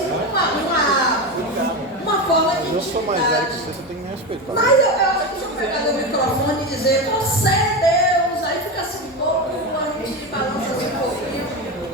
uma forma de Eu sou mais velho que intimidade. você tem que me respeitar. Mas eu acho que se eu pegar no microfone e dizer, você é Deus, aí fica assim um pouco, a gente balança assim um pouquinho.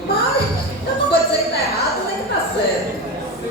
Mas eu não vou dizer que está errado nem que está certo.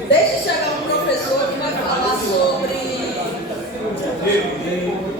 Deixe chegar um professor que vai falar sobre.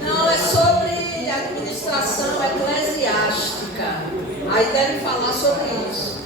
Não, é sobre administração eclesiástica. Aí deve falar sobre isso.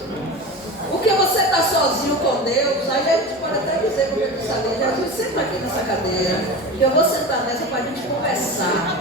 Porque você está sozinho com Deus, aí a gente pode até dizer, como eu disse ali, Jesus, senta aqui nessa cadeira, que eu vou sentar nessa para a gente conversar.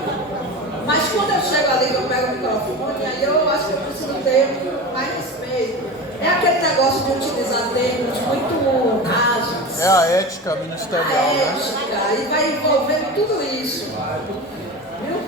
Mas quando eu chego ali, que eu pego o microfone, aí eu acho que eu preciso ter mais respeito. É aquele negócio de utilizar termos muito rasos. É a ética A ministerial, né? ética, e vai envolvendo tudo isso.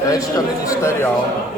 Ética ministerial.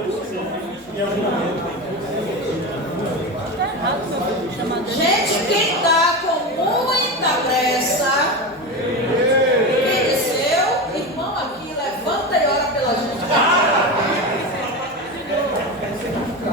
Gente, quem está com muita pressa, quem disse eu, irmão aqui, levanta e ora pela gente.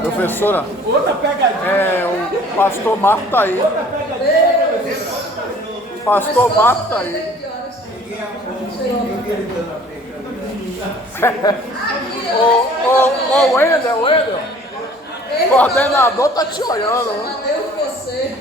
Professora, Outra pegadinha. o pastor Marco tá aí. Pastor Marco tá aí. Ô, Wendel, o coordenador tá te olhando. Eu e você.